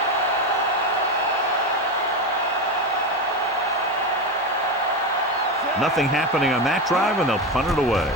Nothing happening on that drive, and they'll punt it away.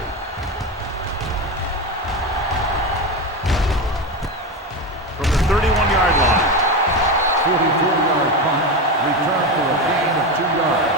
From the 31-yard line. 44-yard punt, return for a gain of 2 yards.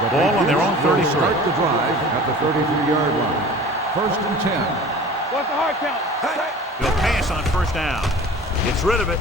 The ball on their own 33. Start the drive at the 33-yard line. First and 10. What's the hard count? He'll pass on first down. Gets rid of it.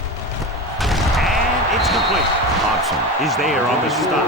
And it's complete. Hobson is there on the stop.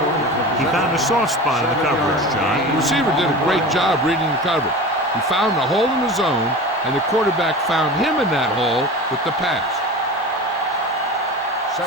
He found a soft spot in the coverage, John. The receiver did a great job reading the coverage. He found a hole in the zone, and the quarterback found him in that hole with the pass.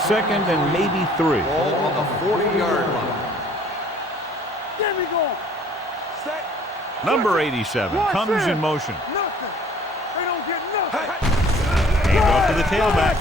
Second and maybe 3. Ball on the 40-yard line. Get me going. Set. Number 87 comes in motion. Nothing. They don't get nothing. Hand off to the tailback.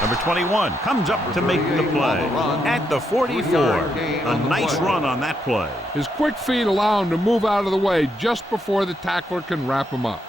Number 21 comes up to make the play at the 44. A nice run on that play. His quick feet allow him to move out of the way just before the tackler can wrap him up.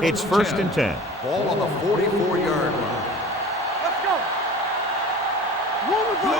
It's first and 10. Ball on the 44-yard line. Let's go.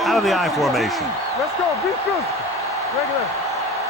Out of the I formation. Let's go. Be physical. Regular.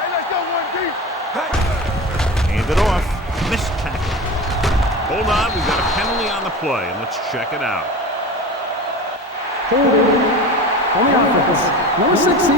Hey, let's go, 1D. Hand it off. Missed tackle. Hold on, we've got a penalty on the play, and let's check it out. Holding on the offense. Number 60.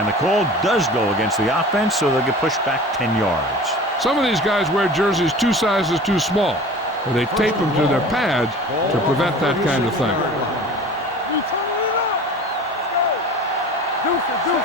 And the call does go against the offense, so they'll get pushed back 10 yards. Some of these guys wear jerseys 2 sizes too small, or they tape them to their pads to prevent that kind of thing.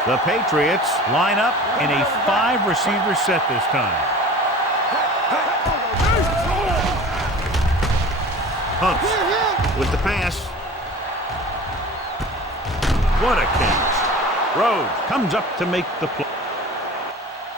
The Patriots line up in a 5-receiver set this time. Humps with the pass. What a catch. Rhodes comes up to make the play.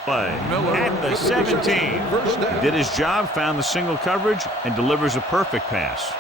At the 17. He did his job, found the single coverage, and delivers a perfect pass.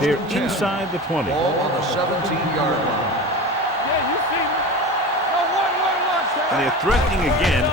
They're inside the 20. Ball on the 17-yard line. Yeah, you see me. No, one. And they're threatening again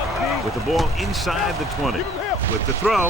with the ball inside the 20. With the throw,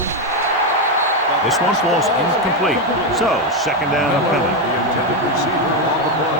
this one falls incomplete. So, second down and coming. The intended receiver on the play.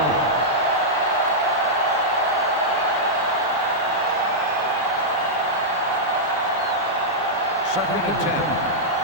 Second and 10.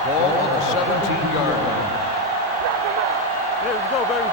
Ball on the 17-yard line. Here we go, baby.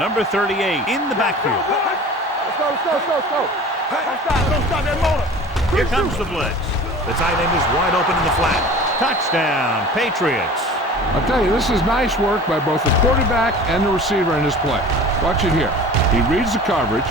Number 38 in the backfield. Let's go. Don't stop that motor. Here comes the blitz. The tight end is wide open in the flat. Touchdown, Patriots. I'll tell you, this is nice work by both the quarterback and the receiver in this play. Watch it here. He reads the coverage,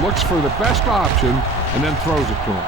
looks for the best option, and then throws it to him.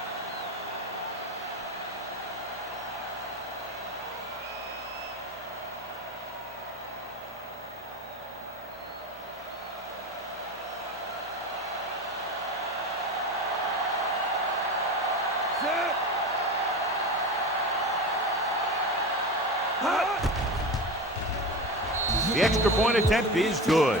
The extra point attempt is good.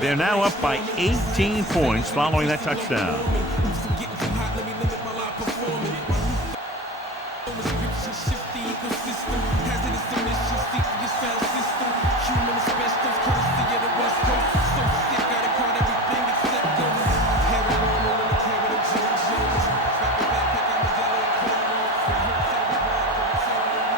They're now up by 18 points following that touchdown.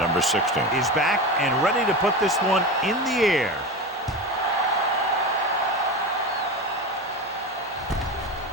Number 16 is back and ready to put this one in the air.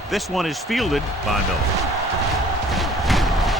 This one is fielded by Miller.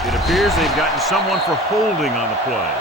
It appears they've gotten someone for holding on the play.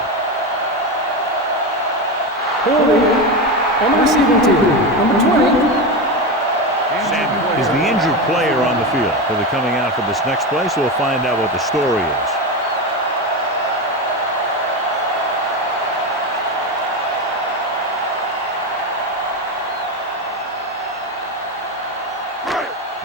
Holding on the receiving team. Number 20. Samuel is the injured player on the field. He'll be coming out for this next play, so we'll find out what the story is.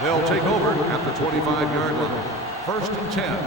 They'll take over at the 25-yard line. First and 10.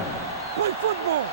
Play football.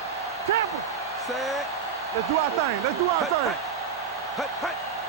Tampa. Set. Let's do our thing. Let's do our thing.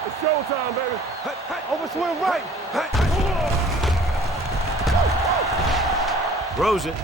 It's showtime, baby. Over swing right. Throws it.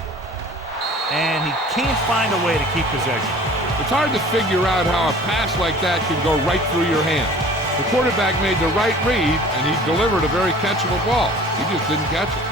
And he can't find a way to keep possession. It's hard to figure out how a pass like that can go right through your hand. The quarterback made the right read, and he delivered a very catchable ball. He just didn't catch it.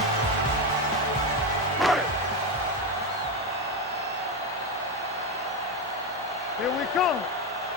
Here we come.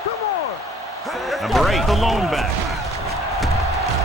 Come on. Number 8, the lone back.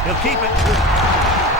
He'll keep it.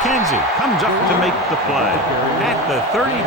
Kenzie comes up to make the play at the 32.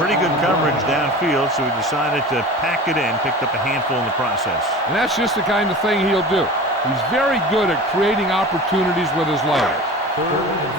Pretty good coverage downfield, so he decided to pack it in, picked up a handful in the process. And that's just the kind of thing he'll do. He's very good at creating opportunities with his legs. Third and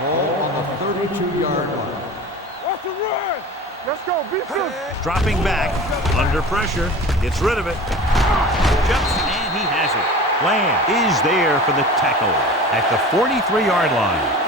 4. Ball on the 32-yard line. Watch the run. Let's go. Be good. Dropping back, under pressure, gets rid of it. Jumps, and he has it. Lamb is there for the tackle at the 43-yard line.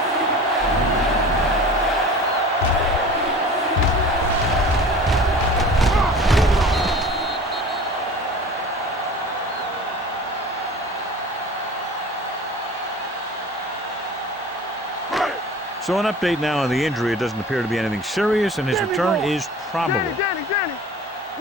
So an update now on the injury. It doesn't appear to be anything serious, and his return is probable. Danny.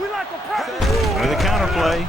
We like a practice. With a counter play.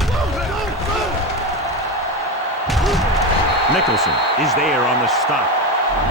Nicholson is there on the stop.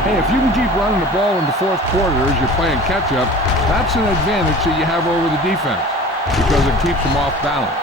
Hey, if you can keep running the ball in the fourth quarter as you're playing catch-up, that's an advantage that you have over the defense because it keeps them off balance.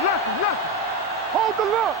Lucky. Hold the look.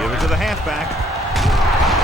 Give it to the halfback.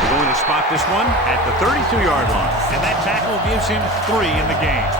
They're going to spot this one at the 32-yard line. And that tackle gives him 3 in the game.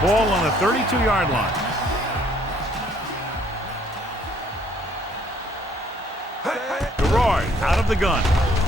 Ball on the 32-yard line. Garrard out of the gun.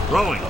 Throwing.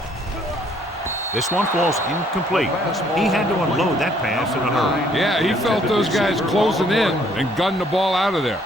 This one falls incomplete. He had to unload that pass in a hurry. Yeah, he felt those guys closing in and gunned the ball out of there.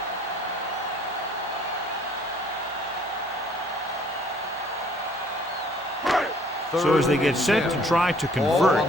So as they get set to try to convert,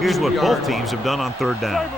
here's what both teams have done on third down.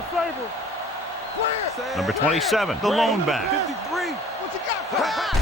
Number 27, the lone back.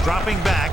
Dropping back.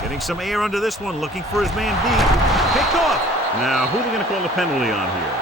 Getting some air under this one, looking for his man deep. Picked off. Now, who are they going to call the penalty on here?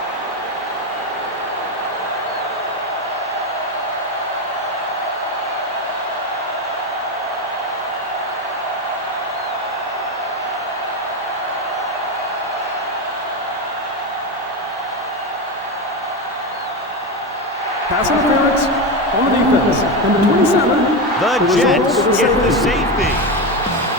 Pass interference on the defense. Number 27. The Jets get the safety.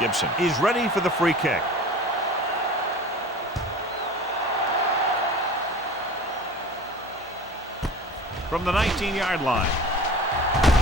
Gibson is ready for the free kick. From the 19-yard line.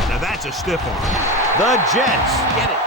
Now that's a stiff arm. The Jets get it.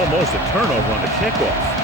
Almost a turnover on the kickoff.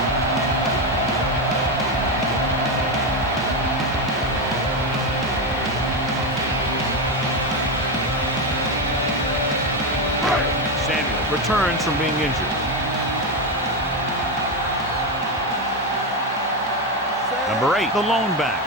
Returns from being injured. Number 8, the lone back.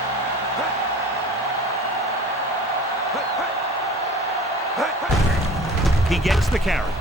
He gets the carry.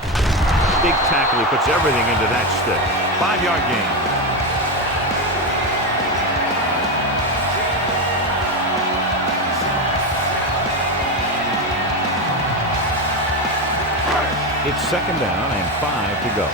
Big tackle. He puts everything into that stick. 5-yard gain. It's 2nd down and 5 to go.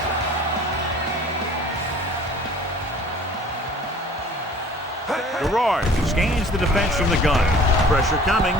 Garrard scans the defense from the gun. Pressure coming.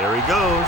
There he goes.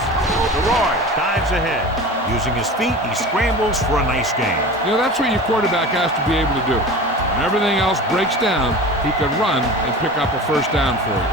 Garrard dives ahead. Using his feet, he scrambles for a nice gain. You know, that's what your quarterback has to be able to do. When everything else breaks down, he can run and pick up a 1st down for you.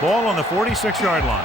Ball on the 46-yard line.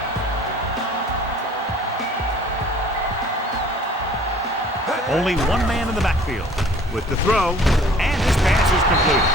Only one man in the backfield with the throw, and his pass is completed.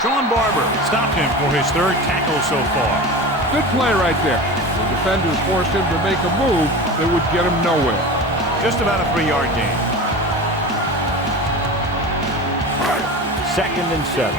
Sean Barber stopped him for his 3rd tackle so far. Good play right there. The defenders forced him to make a move that would get him nowhere. Just about a 3-yard gain. 2nd and 7.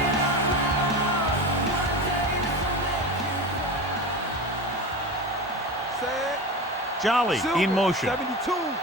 Jolly in motion. 72.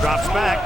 Drops back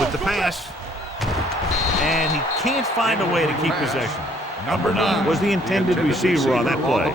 with the pass, and he can't find a way to keep possession. Number 9 was the intended receiver on that play.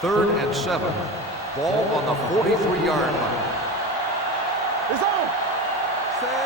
Third and 7. Ball on the 43-yard line. It's on.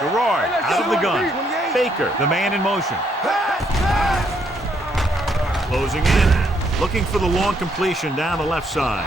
Garrard out of the gun. Baker, the man in motion. Closing in, looking for the long completion down the left side.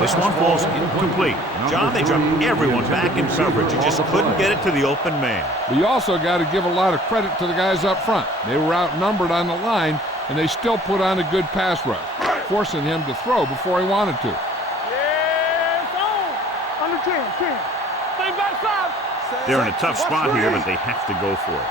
This one falls incomplete. John, they dropped everyone back in coverage. You just couldn't get it to the open man. But you also got to give a lot of credit to the guys up front. They were outnumbered on the line, and they still put on a good pass rush, forcing him to throw before he wanted to. Yeah, it's on. Under 10. Stay back 5. They're in a tough spot here, but they have to go for it.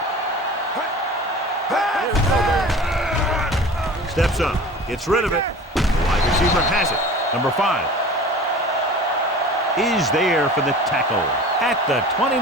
Steps up, gets rid of it. The wide receiver has it. Number 5 is there for the tackle at the 29.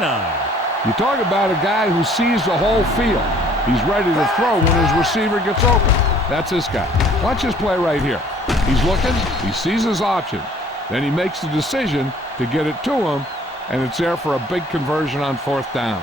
You talk about a guy who sees the whole field. He's ready to throw when his receiver gets open. That's this guy. Watch his play right here. He's looking, he sees his option. Then he makes the decision to get it to him, and it's there for a big conversion on 4th down.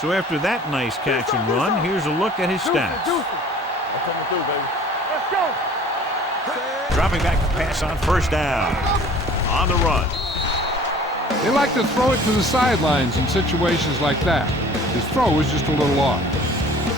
So after that nice catch and run, here's a look at his stats. Coming through, baby. Let's go. Dropping back to pass on 1st down. On the run. They like to throw it to the sidelines in situations like that. His throw was just a little off.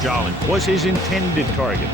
Jolly was his intended target.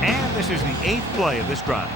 And this is the 8th play of this drive.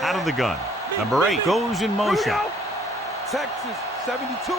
Out of the gun. Number 8 goes in motion. Texas 72.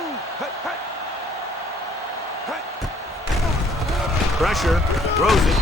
Pressure, throws it.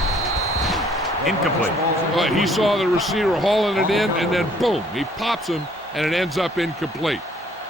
Incomplete. He saw the receiver hauling it in, and then boom, he pops him, and it ends up incomplete.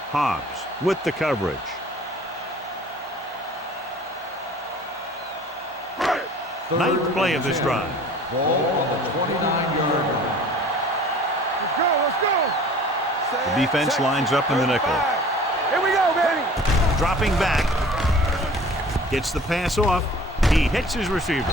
Hobbs with the coverage. Ninth play of this drive. Ball on the 29-yard line. Let's go. The defense lines up in the nickel. Here we go, baby. Dropping back. Gets the pass off. He hits his receiver.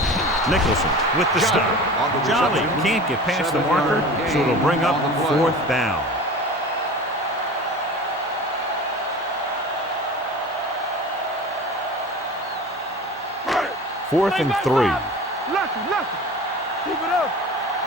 Nicholson with the stop. Jolly can't get past the marker, so it'll bring up 4th down. Fourth and 3. Lucky. Keep it up.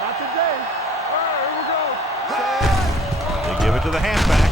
Not today. All right, here we go. They give it to the halfback.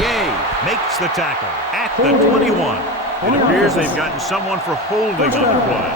Gay makes the tackle at the 21. It appears they've gotten someone for holding on the play.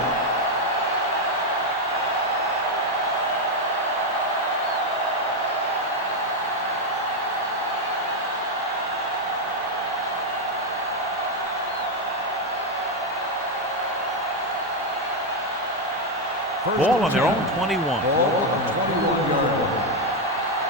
Ball on their own 21. Ball on the 21-yard line.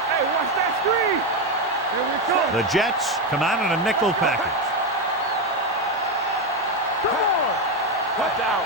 Hey, watch that screen. Here we go. The Jets come out in a nickel package. Come on. Watch out.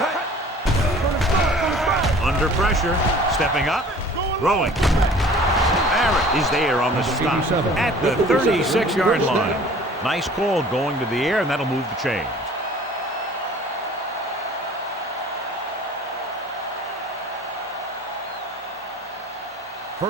Under pressure, stepping up, throwing. Barrett is there on the stop at the 36-yard line. Nice call going to the air, and that'll move the chains.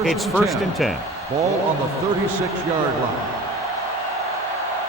It's first and 10. Ball on the 36-yard line.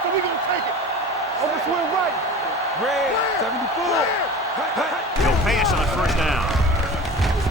So we gonna take it. Over swing right. Red, 74. He'll pass on first down.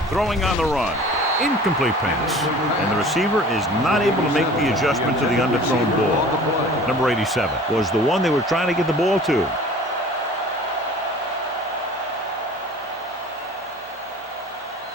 Throwing on the run. Incomplete pass. And the receiver is not able to make the adjustment to the underthrown ball. Number 87 was the one they were trying to get the ball to.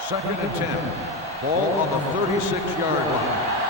Second and 10. Ball on the 36-yard line.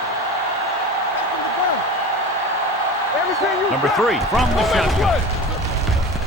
Number 3 from the shotgun.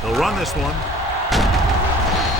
They'll run this one.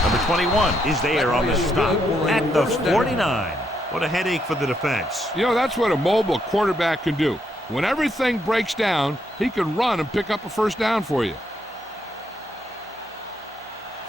Number 21 is there on the stop at the 49. What a headache for the defense. You know, that's what a mobile quarterback can do. When everything breaks down, he can run and pick up a first down for you.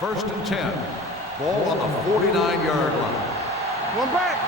First and 10. Ball on the 49-yard line. One back.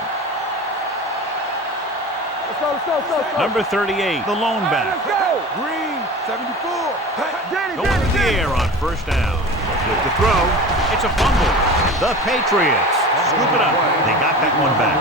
Let's go. Number 38, the lone back. Let's go. Green, 74. Going to the air on first down. With the throw, it's a fumble. The Patriots scoop it up. They got that one back.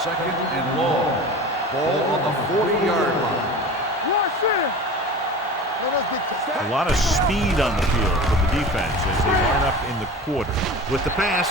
Second and long. Ball on the 40-yard line. A lot of speed on the field for the defense as they line up in the quarter. With the pass,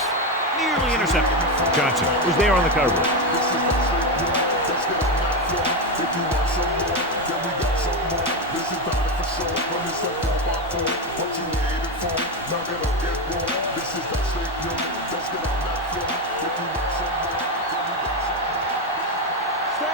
nearly intercepted. Johnson was there on the coverage.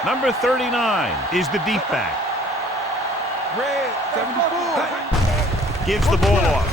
Number 39 is the deep back. Red, 74. Gives the ball off.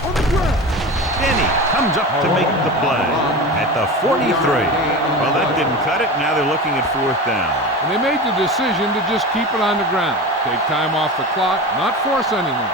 Denny comes up to make the play at the 43. Well, that didn't cut it. Now they're looking at fourth down. And they made the decision to just keep it on the ground. Take time off the clock, not force anything.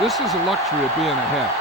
This is a luxury of being ahead.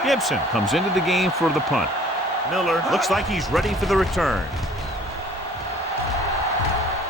Gibson comes into the game for the punt. Miller looks like he's ready for the return.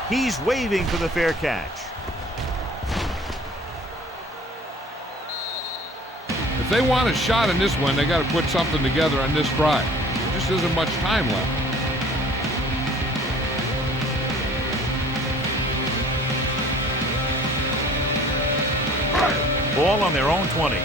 He's waving for the fair catch. If they want a shot in this one, they got to put something together on this drive. There just isn't much time left. Ball on their own 20.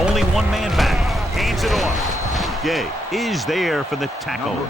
Only one man back. Hands it off. Gay is there for the tackle.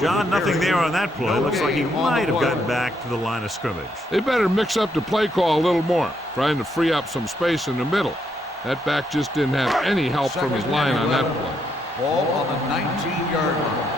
John, nothing there on that play. Looks like he might have gotten back to the line of scrimmage. They better mix up the play call a little more, trying to free up some space in the middle. That back just didn't have any help from his line on that play. Ball on the 19-yard line.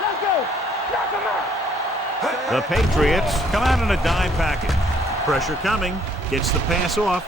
Let's go. Knock him out. The Patriots come out in a dime package. Pressure coming. Gets the pass off.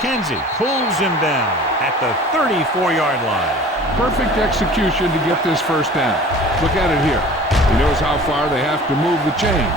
McKenzie pulls him down at the 34-yard line. Perfect execution to get this first down. Look at it here. He knows how far they have to move the chain,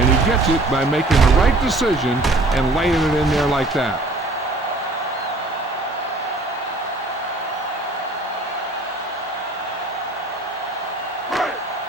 and he gets it by making the right decision and laying it in there like that.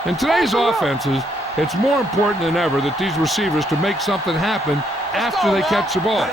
In today's offenses, it's more important than ever that these receivers to make something happen after they catch the ball.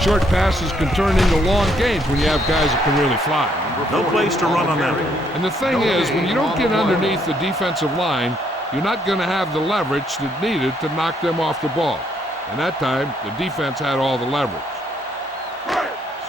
Short passes can turn into long gains when you have guys that can really fly. No place to run on that one. And the thing is, when you don't get underneath the defensive line, you're not going to have the leverage that needed to knock them off the ball. And that time, the defense had all the leverage.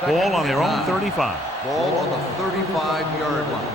Ball on their own 35. Ball on the 35-yard line.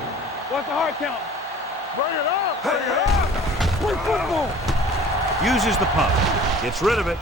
What's the hard count? Bring it up. Bring it up. Play football. Uses the pump. Gets rid of it.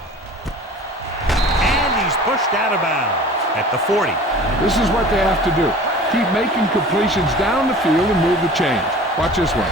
He's pushed out of bounds at the 40. This is what they have to do. Keep making completions down the field and move the chains. Watch this one.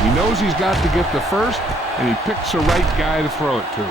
He knows he's got to get the first, and he picks the right guy to throw it to.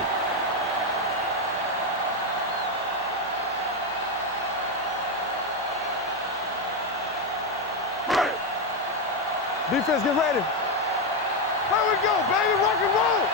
Defense, get ready. Here we go, baby. Rock and roll.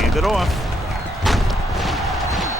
Hand it off.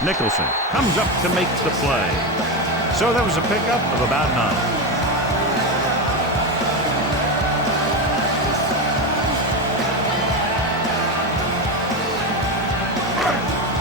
Nicholson comes up to make the play. So that was a pickup of about 9.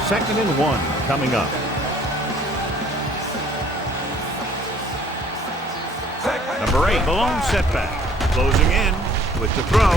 Second and 1 coming up. Number 8, Malone setback. Closing in with the throw.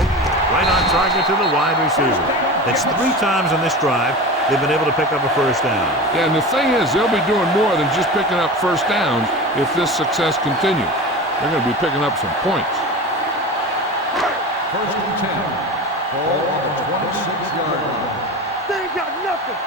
Right on target to the wide receiver. That's 3 times on this drive they've been able to pick up a first down. Yeah, and the thing is, they'll be doing more than just picking up first downs if this success continues. They're going to be picking up some points. First and 10. Ball on the 26-yard line. They ain't got nothing.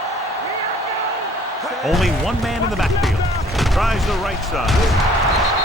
Only one man in the backfield. Tries the right side.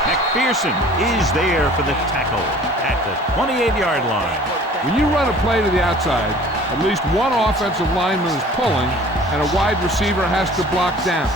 McPherson is there for the tackle at the 28-yard line. When you run a play to the outside, at least one offensive lineman is pulling, and a wide receiver has to block down.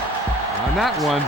On that one,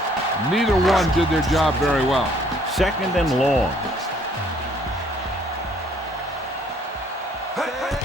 neither one did their job very well. Second and long.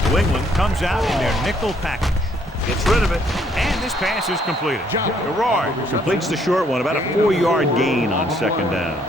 New England comes out in their nickel package. Gets rid of it, and this pass is completed. Garrard completes the short one, about a 4-yard gain on second down.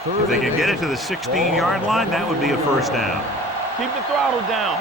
If they can get it to the 16-yard line, that would be a first down. Keep the throttle down.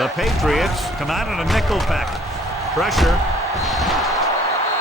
The Patriots come out in a nickel package. Pressure.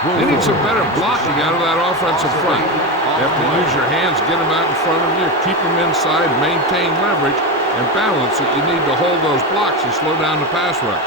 They need some better blocking out of that offensive front. You have to use your hands, get them out in front of you, keep them inside, maintain leverage, and balance it. You need to hold those blocks and slow down the pass rush.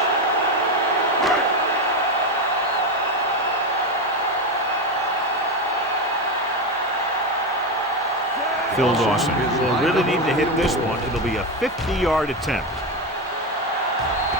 Phil Dawson will really need to hit this one. It'll be a 50-yard attempt.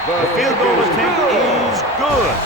The field goal attempt is good.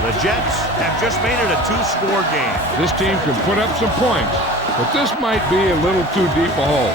The Jets have just made it a 2-score game. This team can put up some points, but this might be a little too deep a hole.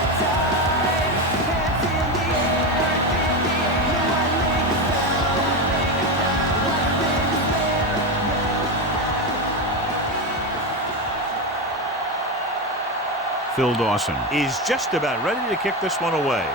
Phil Dawson is just about ready to kick this one away.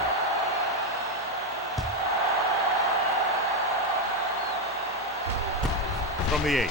From the 8.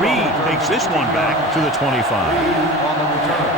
Reed takes this one back to the 25. On the return.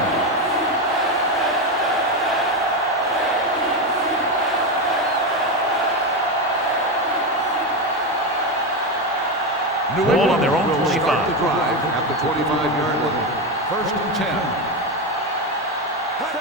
Ball on their own Will 25. start the drive at the 25-yard line. First and 10.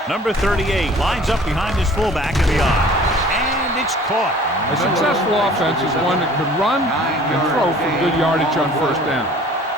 Number 38 lines up behind his fullback in the eye. And it's caught. A successful offense is one that can run and throw for good yardage on first down.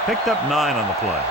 Picked up 9 on the play.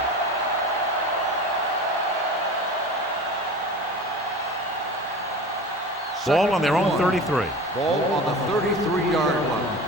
Ball on their own 33. Ball on the 33-yard line.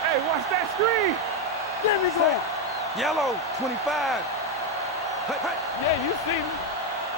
Hey, watch that screen. There we go. Yellow, 25. Yeah, you see me.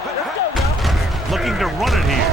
Let's go now. Looking to run it here.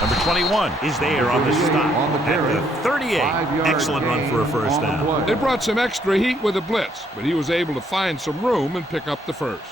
Number 21 is there on the stop at the 38. Excellent run for a first down. They brought some extra heat with a blitz, but he was able to find some room and pick up the first.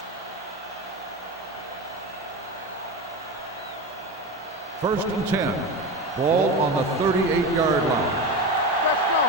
First and 10. Ball on the 38-yard line. Let's go.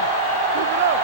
Keep it up.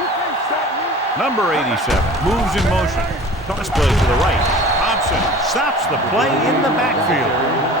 You can't stop me. Number 87 moves in motion. Toss play to the right. Thompson stops the play in the backfield.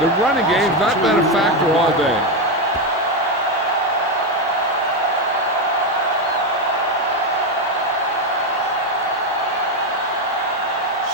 The running game's not been a factor all day.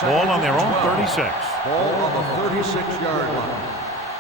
Ball on their own 36. Ball on the 36-yard line.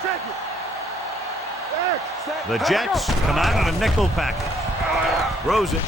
Check it. The Jets come out in a nickel package. Throws it.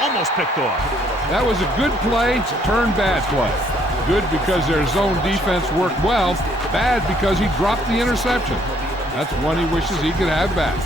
Almost picked off. That was a good play, turned bad play. Good because their zone defense worked well. Bad because he dropped the interception. That's one he wishes he could have back.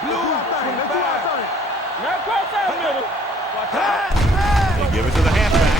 Blue, 25. Now cross that middle. Watch out. They Give it to the halfback.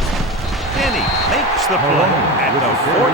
And he makes the play at the 41.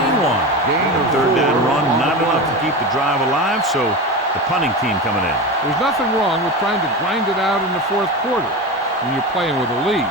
Third down run, not enough to keep the drive alive, so the punting team coming in. There's nothing wrong with trying to grind it out in the fourth quarter when you're playing with a lead.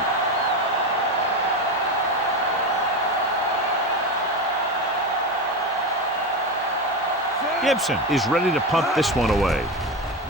Gibson is ready to punt this one away.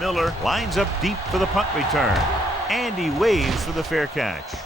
Miller lines up deep for the punt return. And he waves for the fair catch.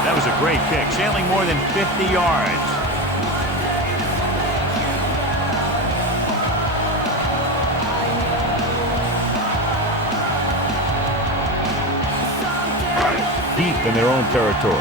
That was a great kick, sailing more than 50 yards. Deep in their own territory.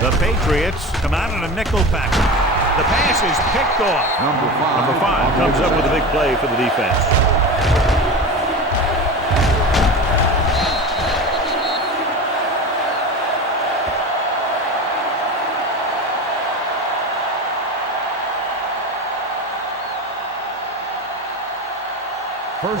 The Patriots come out in a nickel package. The pass is picked off. Number 5 comes up with a big play for the defense.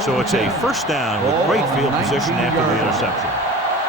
So it's a first down with great field position after the interception.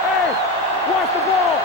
Hey, watch the ball.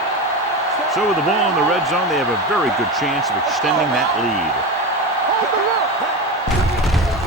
So with the ball in the red zone, they have a very good chance of extending that lead.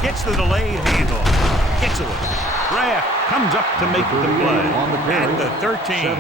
Gets the delayed handoff. Gets away. Kraft comes up to make the play at the 13.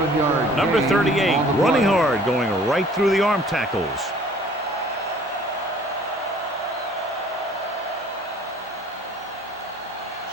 Number 38, running hard, going right through the arm tackles.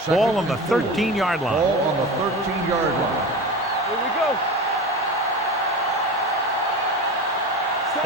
Ball on the 13-yard line. Ball on the 13-yard line. Here we go.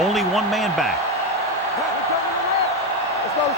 Only one man back. Let's go.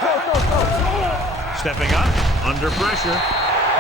Stepping up, under pressure.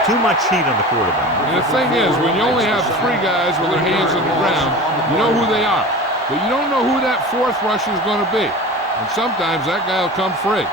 Too much heat on the quarterback. And the thing is, when you only have 3 guys with their hands on the ground, you know who they are. But you don't know who that 4th rusher is going to be. And sometimes that guy will come free.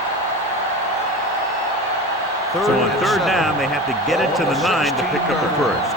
So on third down, they have to get it to the 9 to pick up the first.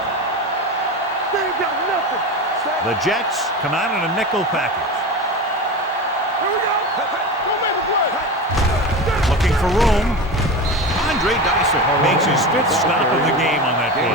They ain't got nothing. The Jets come out in a nickel package. Here we go. Go make a play. Looking for room. Andre Dyson makes his 5th stop of the game on that play.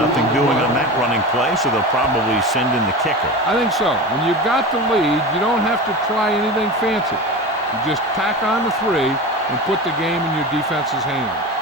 Nothing doing on that running play, so they'll probably send in the kicker. I think so. When you've got the lead, you don't have to try anything fancy. You just tack on the 3 and put the game in your defense's hands.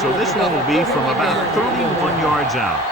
So this one will be from about 31 yards out.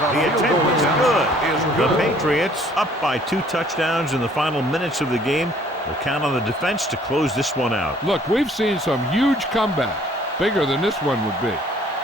The attempt is good. The Patriots, up by 2 touchdowns in the final minutes of the game, will count on the defense to close this one out. Look, we've seen some huge comebacks, bigger than this one would be.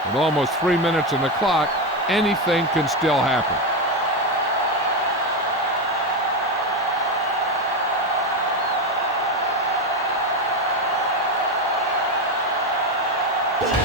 With almost 3 minutes on the clock, anything can still happen.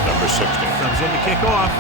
Number 60 comes in to kick off.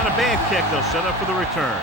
Not a bad kick. They'll set up for the return.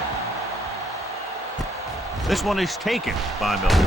This one is taken by Miller.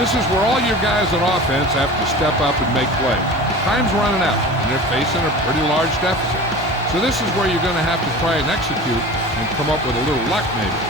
This is where all your guys on offense have to step up and make plays. Time's running out, and they're facing a pretty large deficit. So this is where you're going to have to try and execute and come up with a little luck maybe.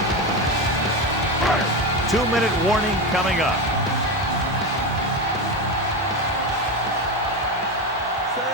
2-minute warning coming up.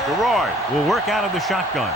Garrard will work out of the shotgun.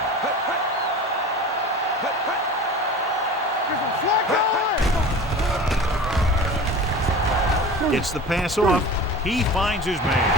Gets the pass off. He finds his man.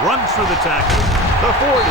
Runs through the tackle. The 40.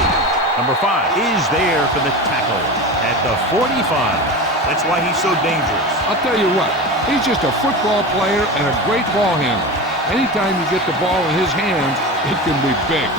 Number 5 is there for the tackle at the 45. That's why he's so dangerous. I'll tell you what, he's just a football player and a great ball handler. Anytime you get the ball in his hands, it can be big.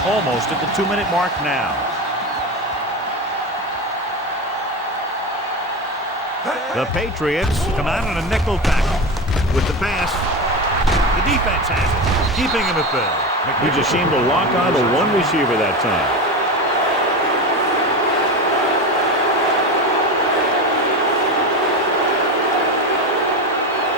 Almost at the 2-minute mark now. The Patriots come out in a nickel package with the pass. The defense has it, keeping him at bay. He just seemed to lock on to one receiver that time.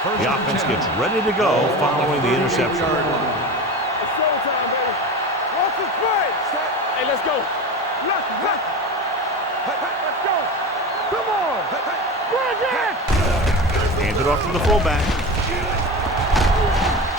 The offense gets ready to go following the interception. It's showtime, baby. Watch the play. Hey, let's go. Let's go. Come on. Bring it. Hand it off to the fullback.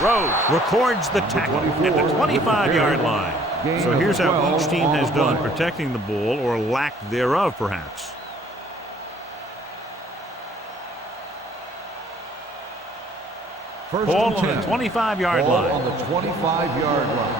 Rhodes records the tackle at the 25-yard line. So here's how each team has done protecting the ball, or lack thereof, perhaps. Ball on the 25-yard line. On the 25-yard line.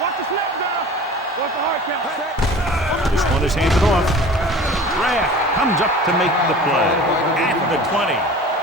Watch the snap down. Watch the hard count. This one is handed off. Raff comes up to make the play at the 20.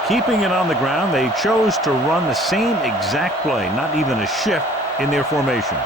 Keeping it on the ground, they chose to run the same exact play, not even a shift in their formation.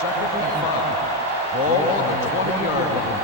Second and 5. Ball on the 20-yard line.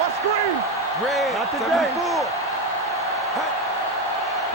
What screen? Red, Not today.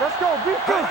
Let's go. Beat this.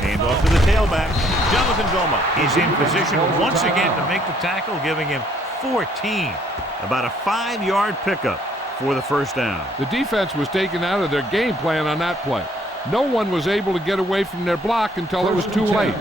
Hand off to the tailback. Jonathan Vilma is in position once again to make the tackle, giving him 14. About a 5-yard pickup for the first down. The defense was taken out of their game plan on that play. No one was able to get away from their block until it was too late.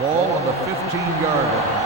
Ball on the 15-yard line.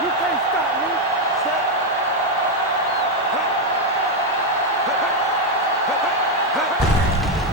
You can't stop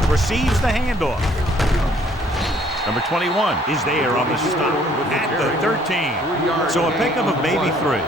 me. Receives the handoff. Number 21 is there on the stop at the 13. So a pickup of maybe 3.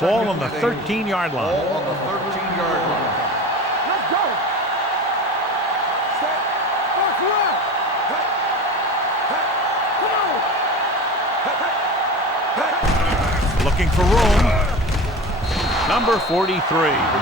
Ball on the 13-yard line. Ball on the 13-yard line. Let's go. Set. First run. Come on. Looking for room. Number 43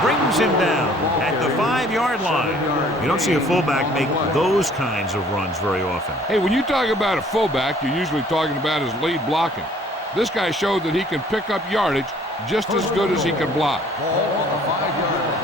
brings him down at the 5-yard line. You don't see a fullback make those kinds of runs very often. Hey, when you talk about a fullback, you're usually talking about his lead blocking. This guy showed that he can pick up yardage just as good as he can block. Ball on the 5-yard line.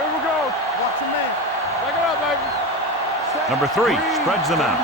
Here we go. Watch your man. Back it up, baby. Set. Number 3 spreads them out.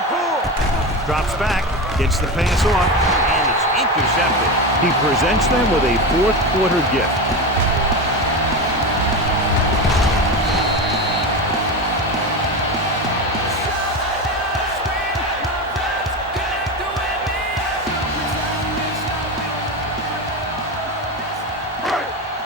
Drops back, gets the pass off, and it's intercepted. He presents them with a fourth-quarter gift.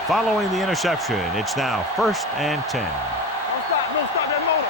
Following the interception, it's now 1st and 10. Don't stop that motor.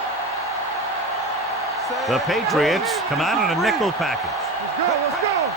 The Patriots come out on a nickel package. Let's go.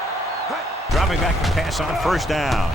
Dropping back to pass on 1st down.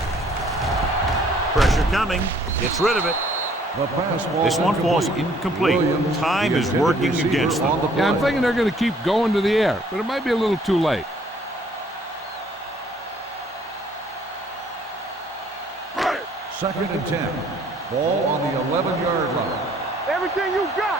Pressure coming. Gets rid of it. The pass ball This one falls incomplete. Time is working against them. Yeah, I'm thinking they're going to keep going to the air, but it might be a little too late. Second and 10. Ball on the 11-yard line. Everything you got.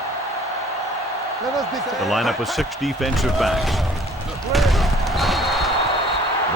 Let us be The lineup with 6 defensive backs.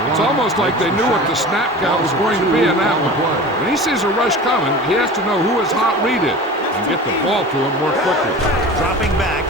It's almost like they knew what the snap count was going to be in that one. When he sees a rush coming, he has to know who his hot read is and get the ball to him more quickly. Dropping back.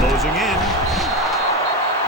Closing in.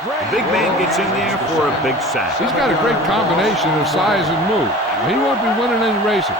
The big man gets in there for a big sack. He's got a great combination of size and move. He won't be winning any races,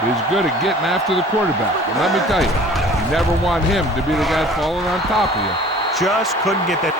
but he's good at getting after the quarterback. And let me tell you, you never want him to be the guy falling on top of you. Just couldn't get that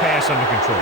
pass under control.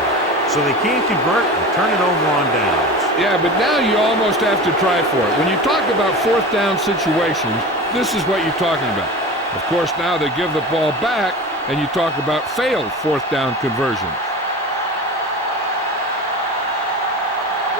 So they can't convert and turn it over on downs. Yeah, but now you almost have to try for it. When you talk about 4th down situations, this is what you're talking about. Of course, now they give the ball back, and you talk about failed 4th down conversions.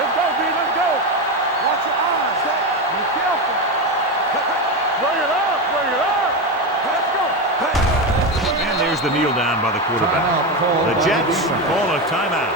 Let's go, B. Let's go. Watch your eyes. Be careful. Bring it up. Bring it up. Let's go. And there's the kneel down by the quarterback. The Jets call a timeout.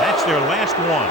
That's their last one.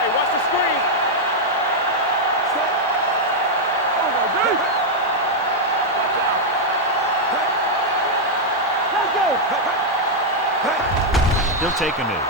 Hey, watch the screen. Set. Oh, my God. Watch out. Let's go. He'll take a knee.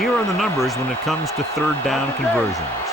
Here are the numbers when it comes to third down conversions.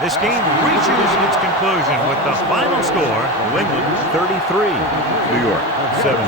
This game reaches its conclusion with the final score, New England 33, New York 17.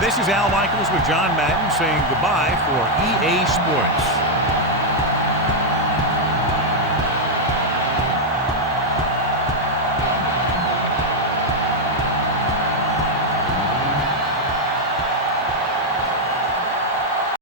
This is Al Michaels with John Madden saying goodbye for EA Sports.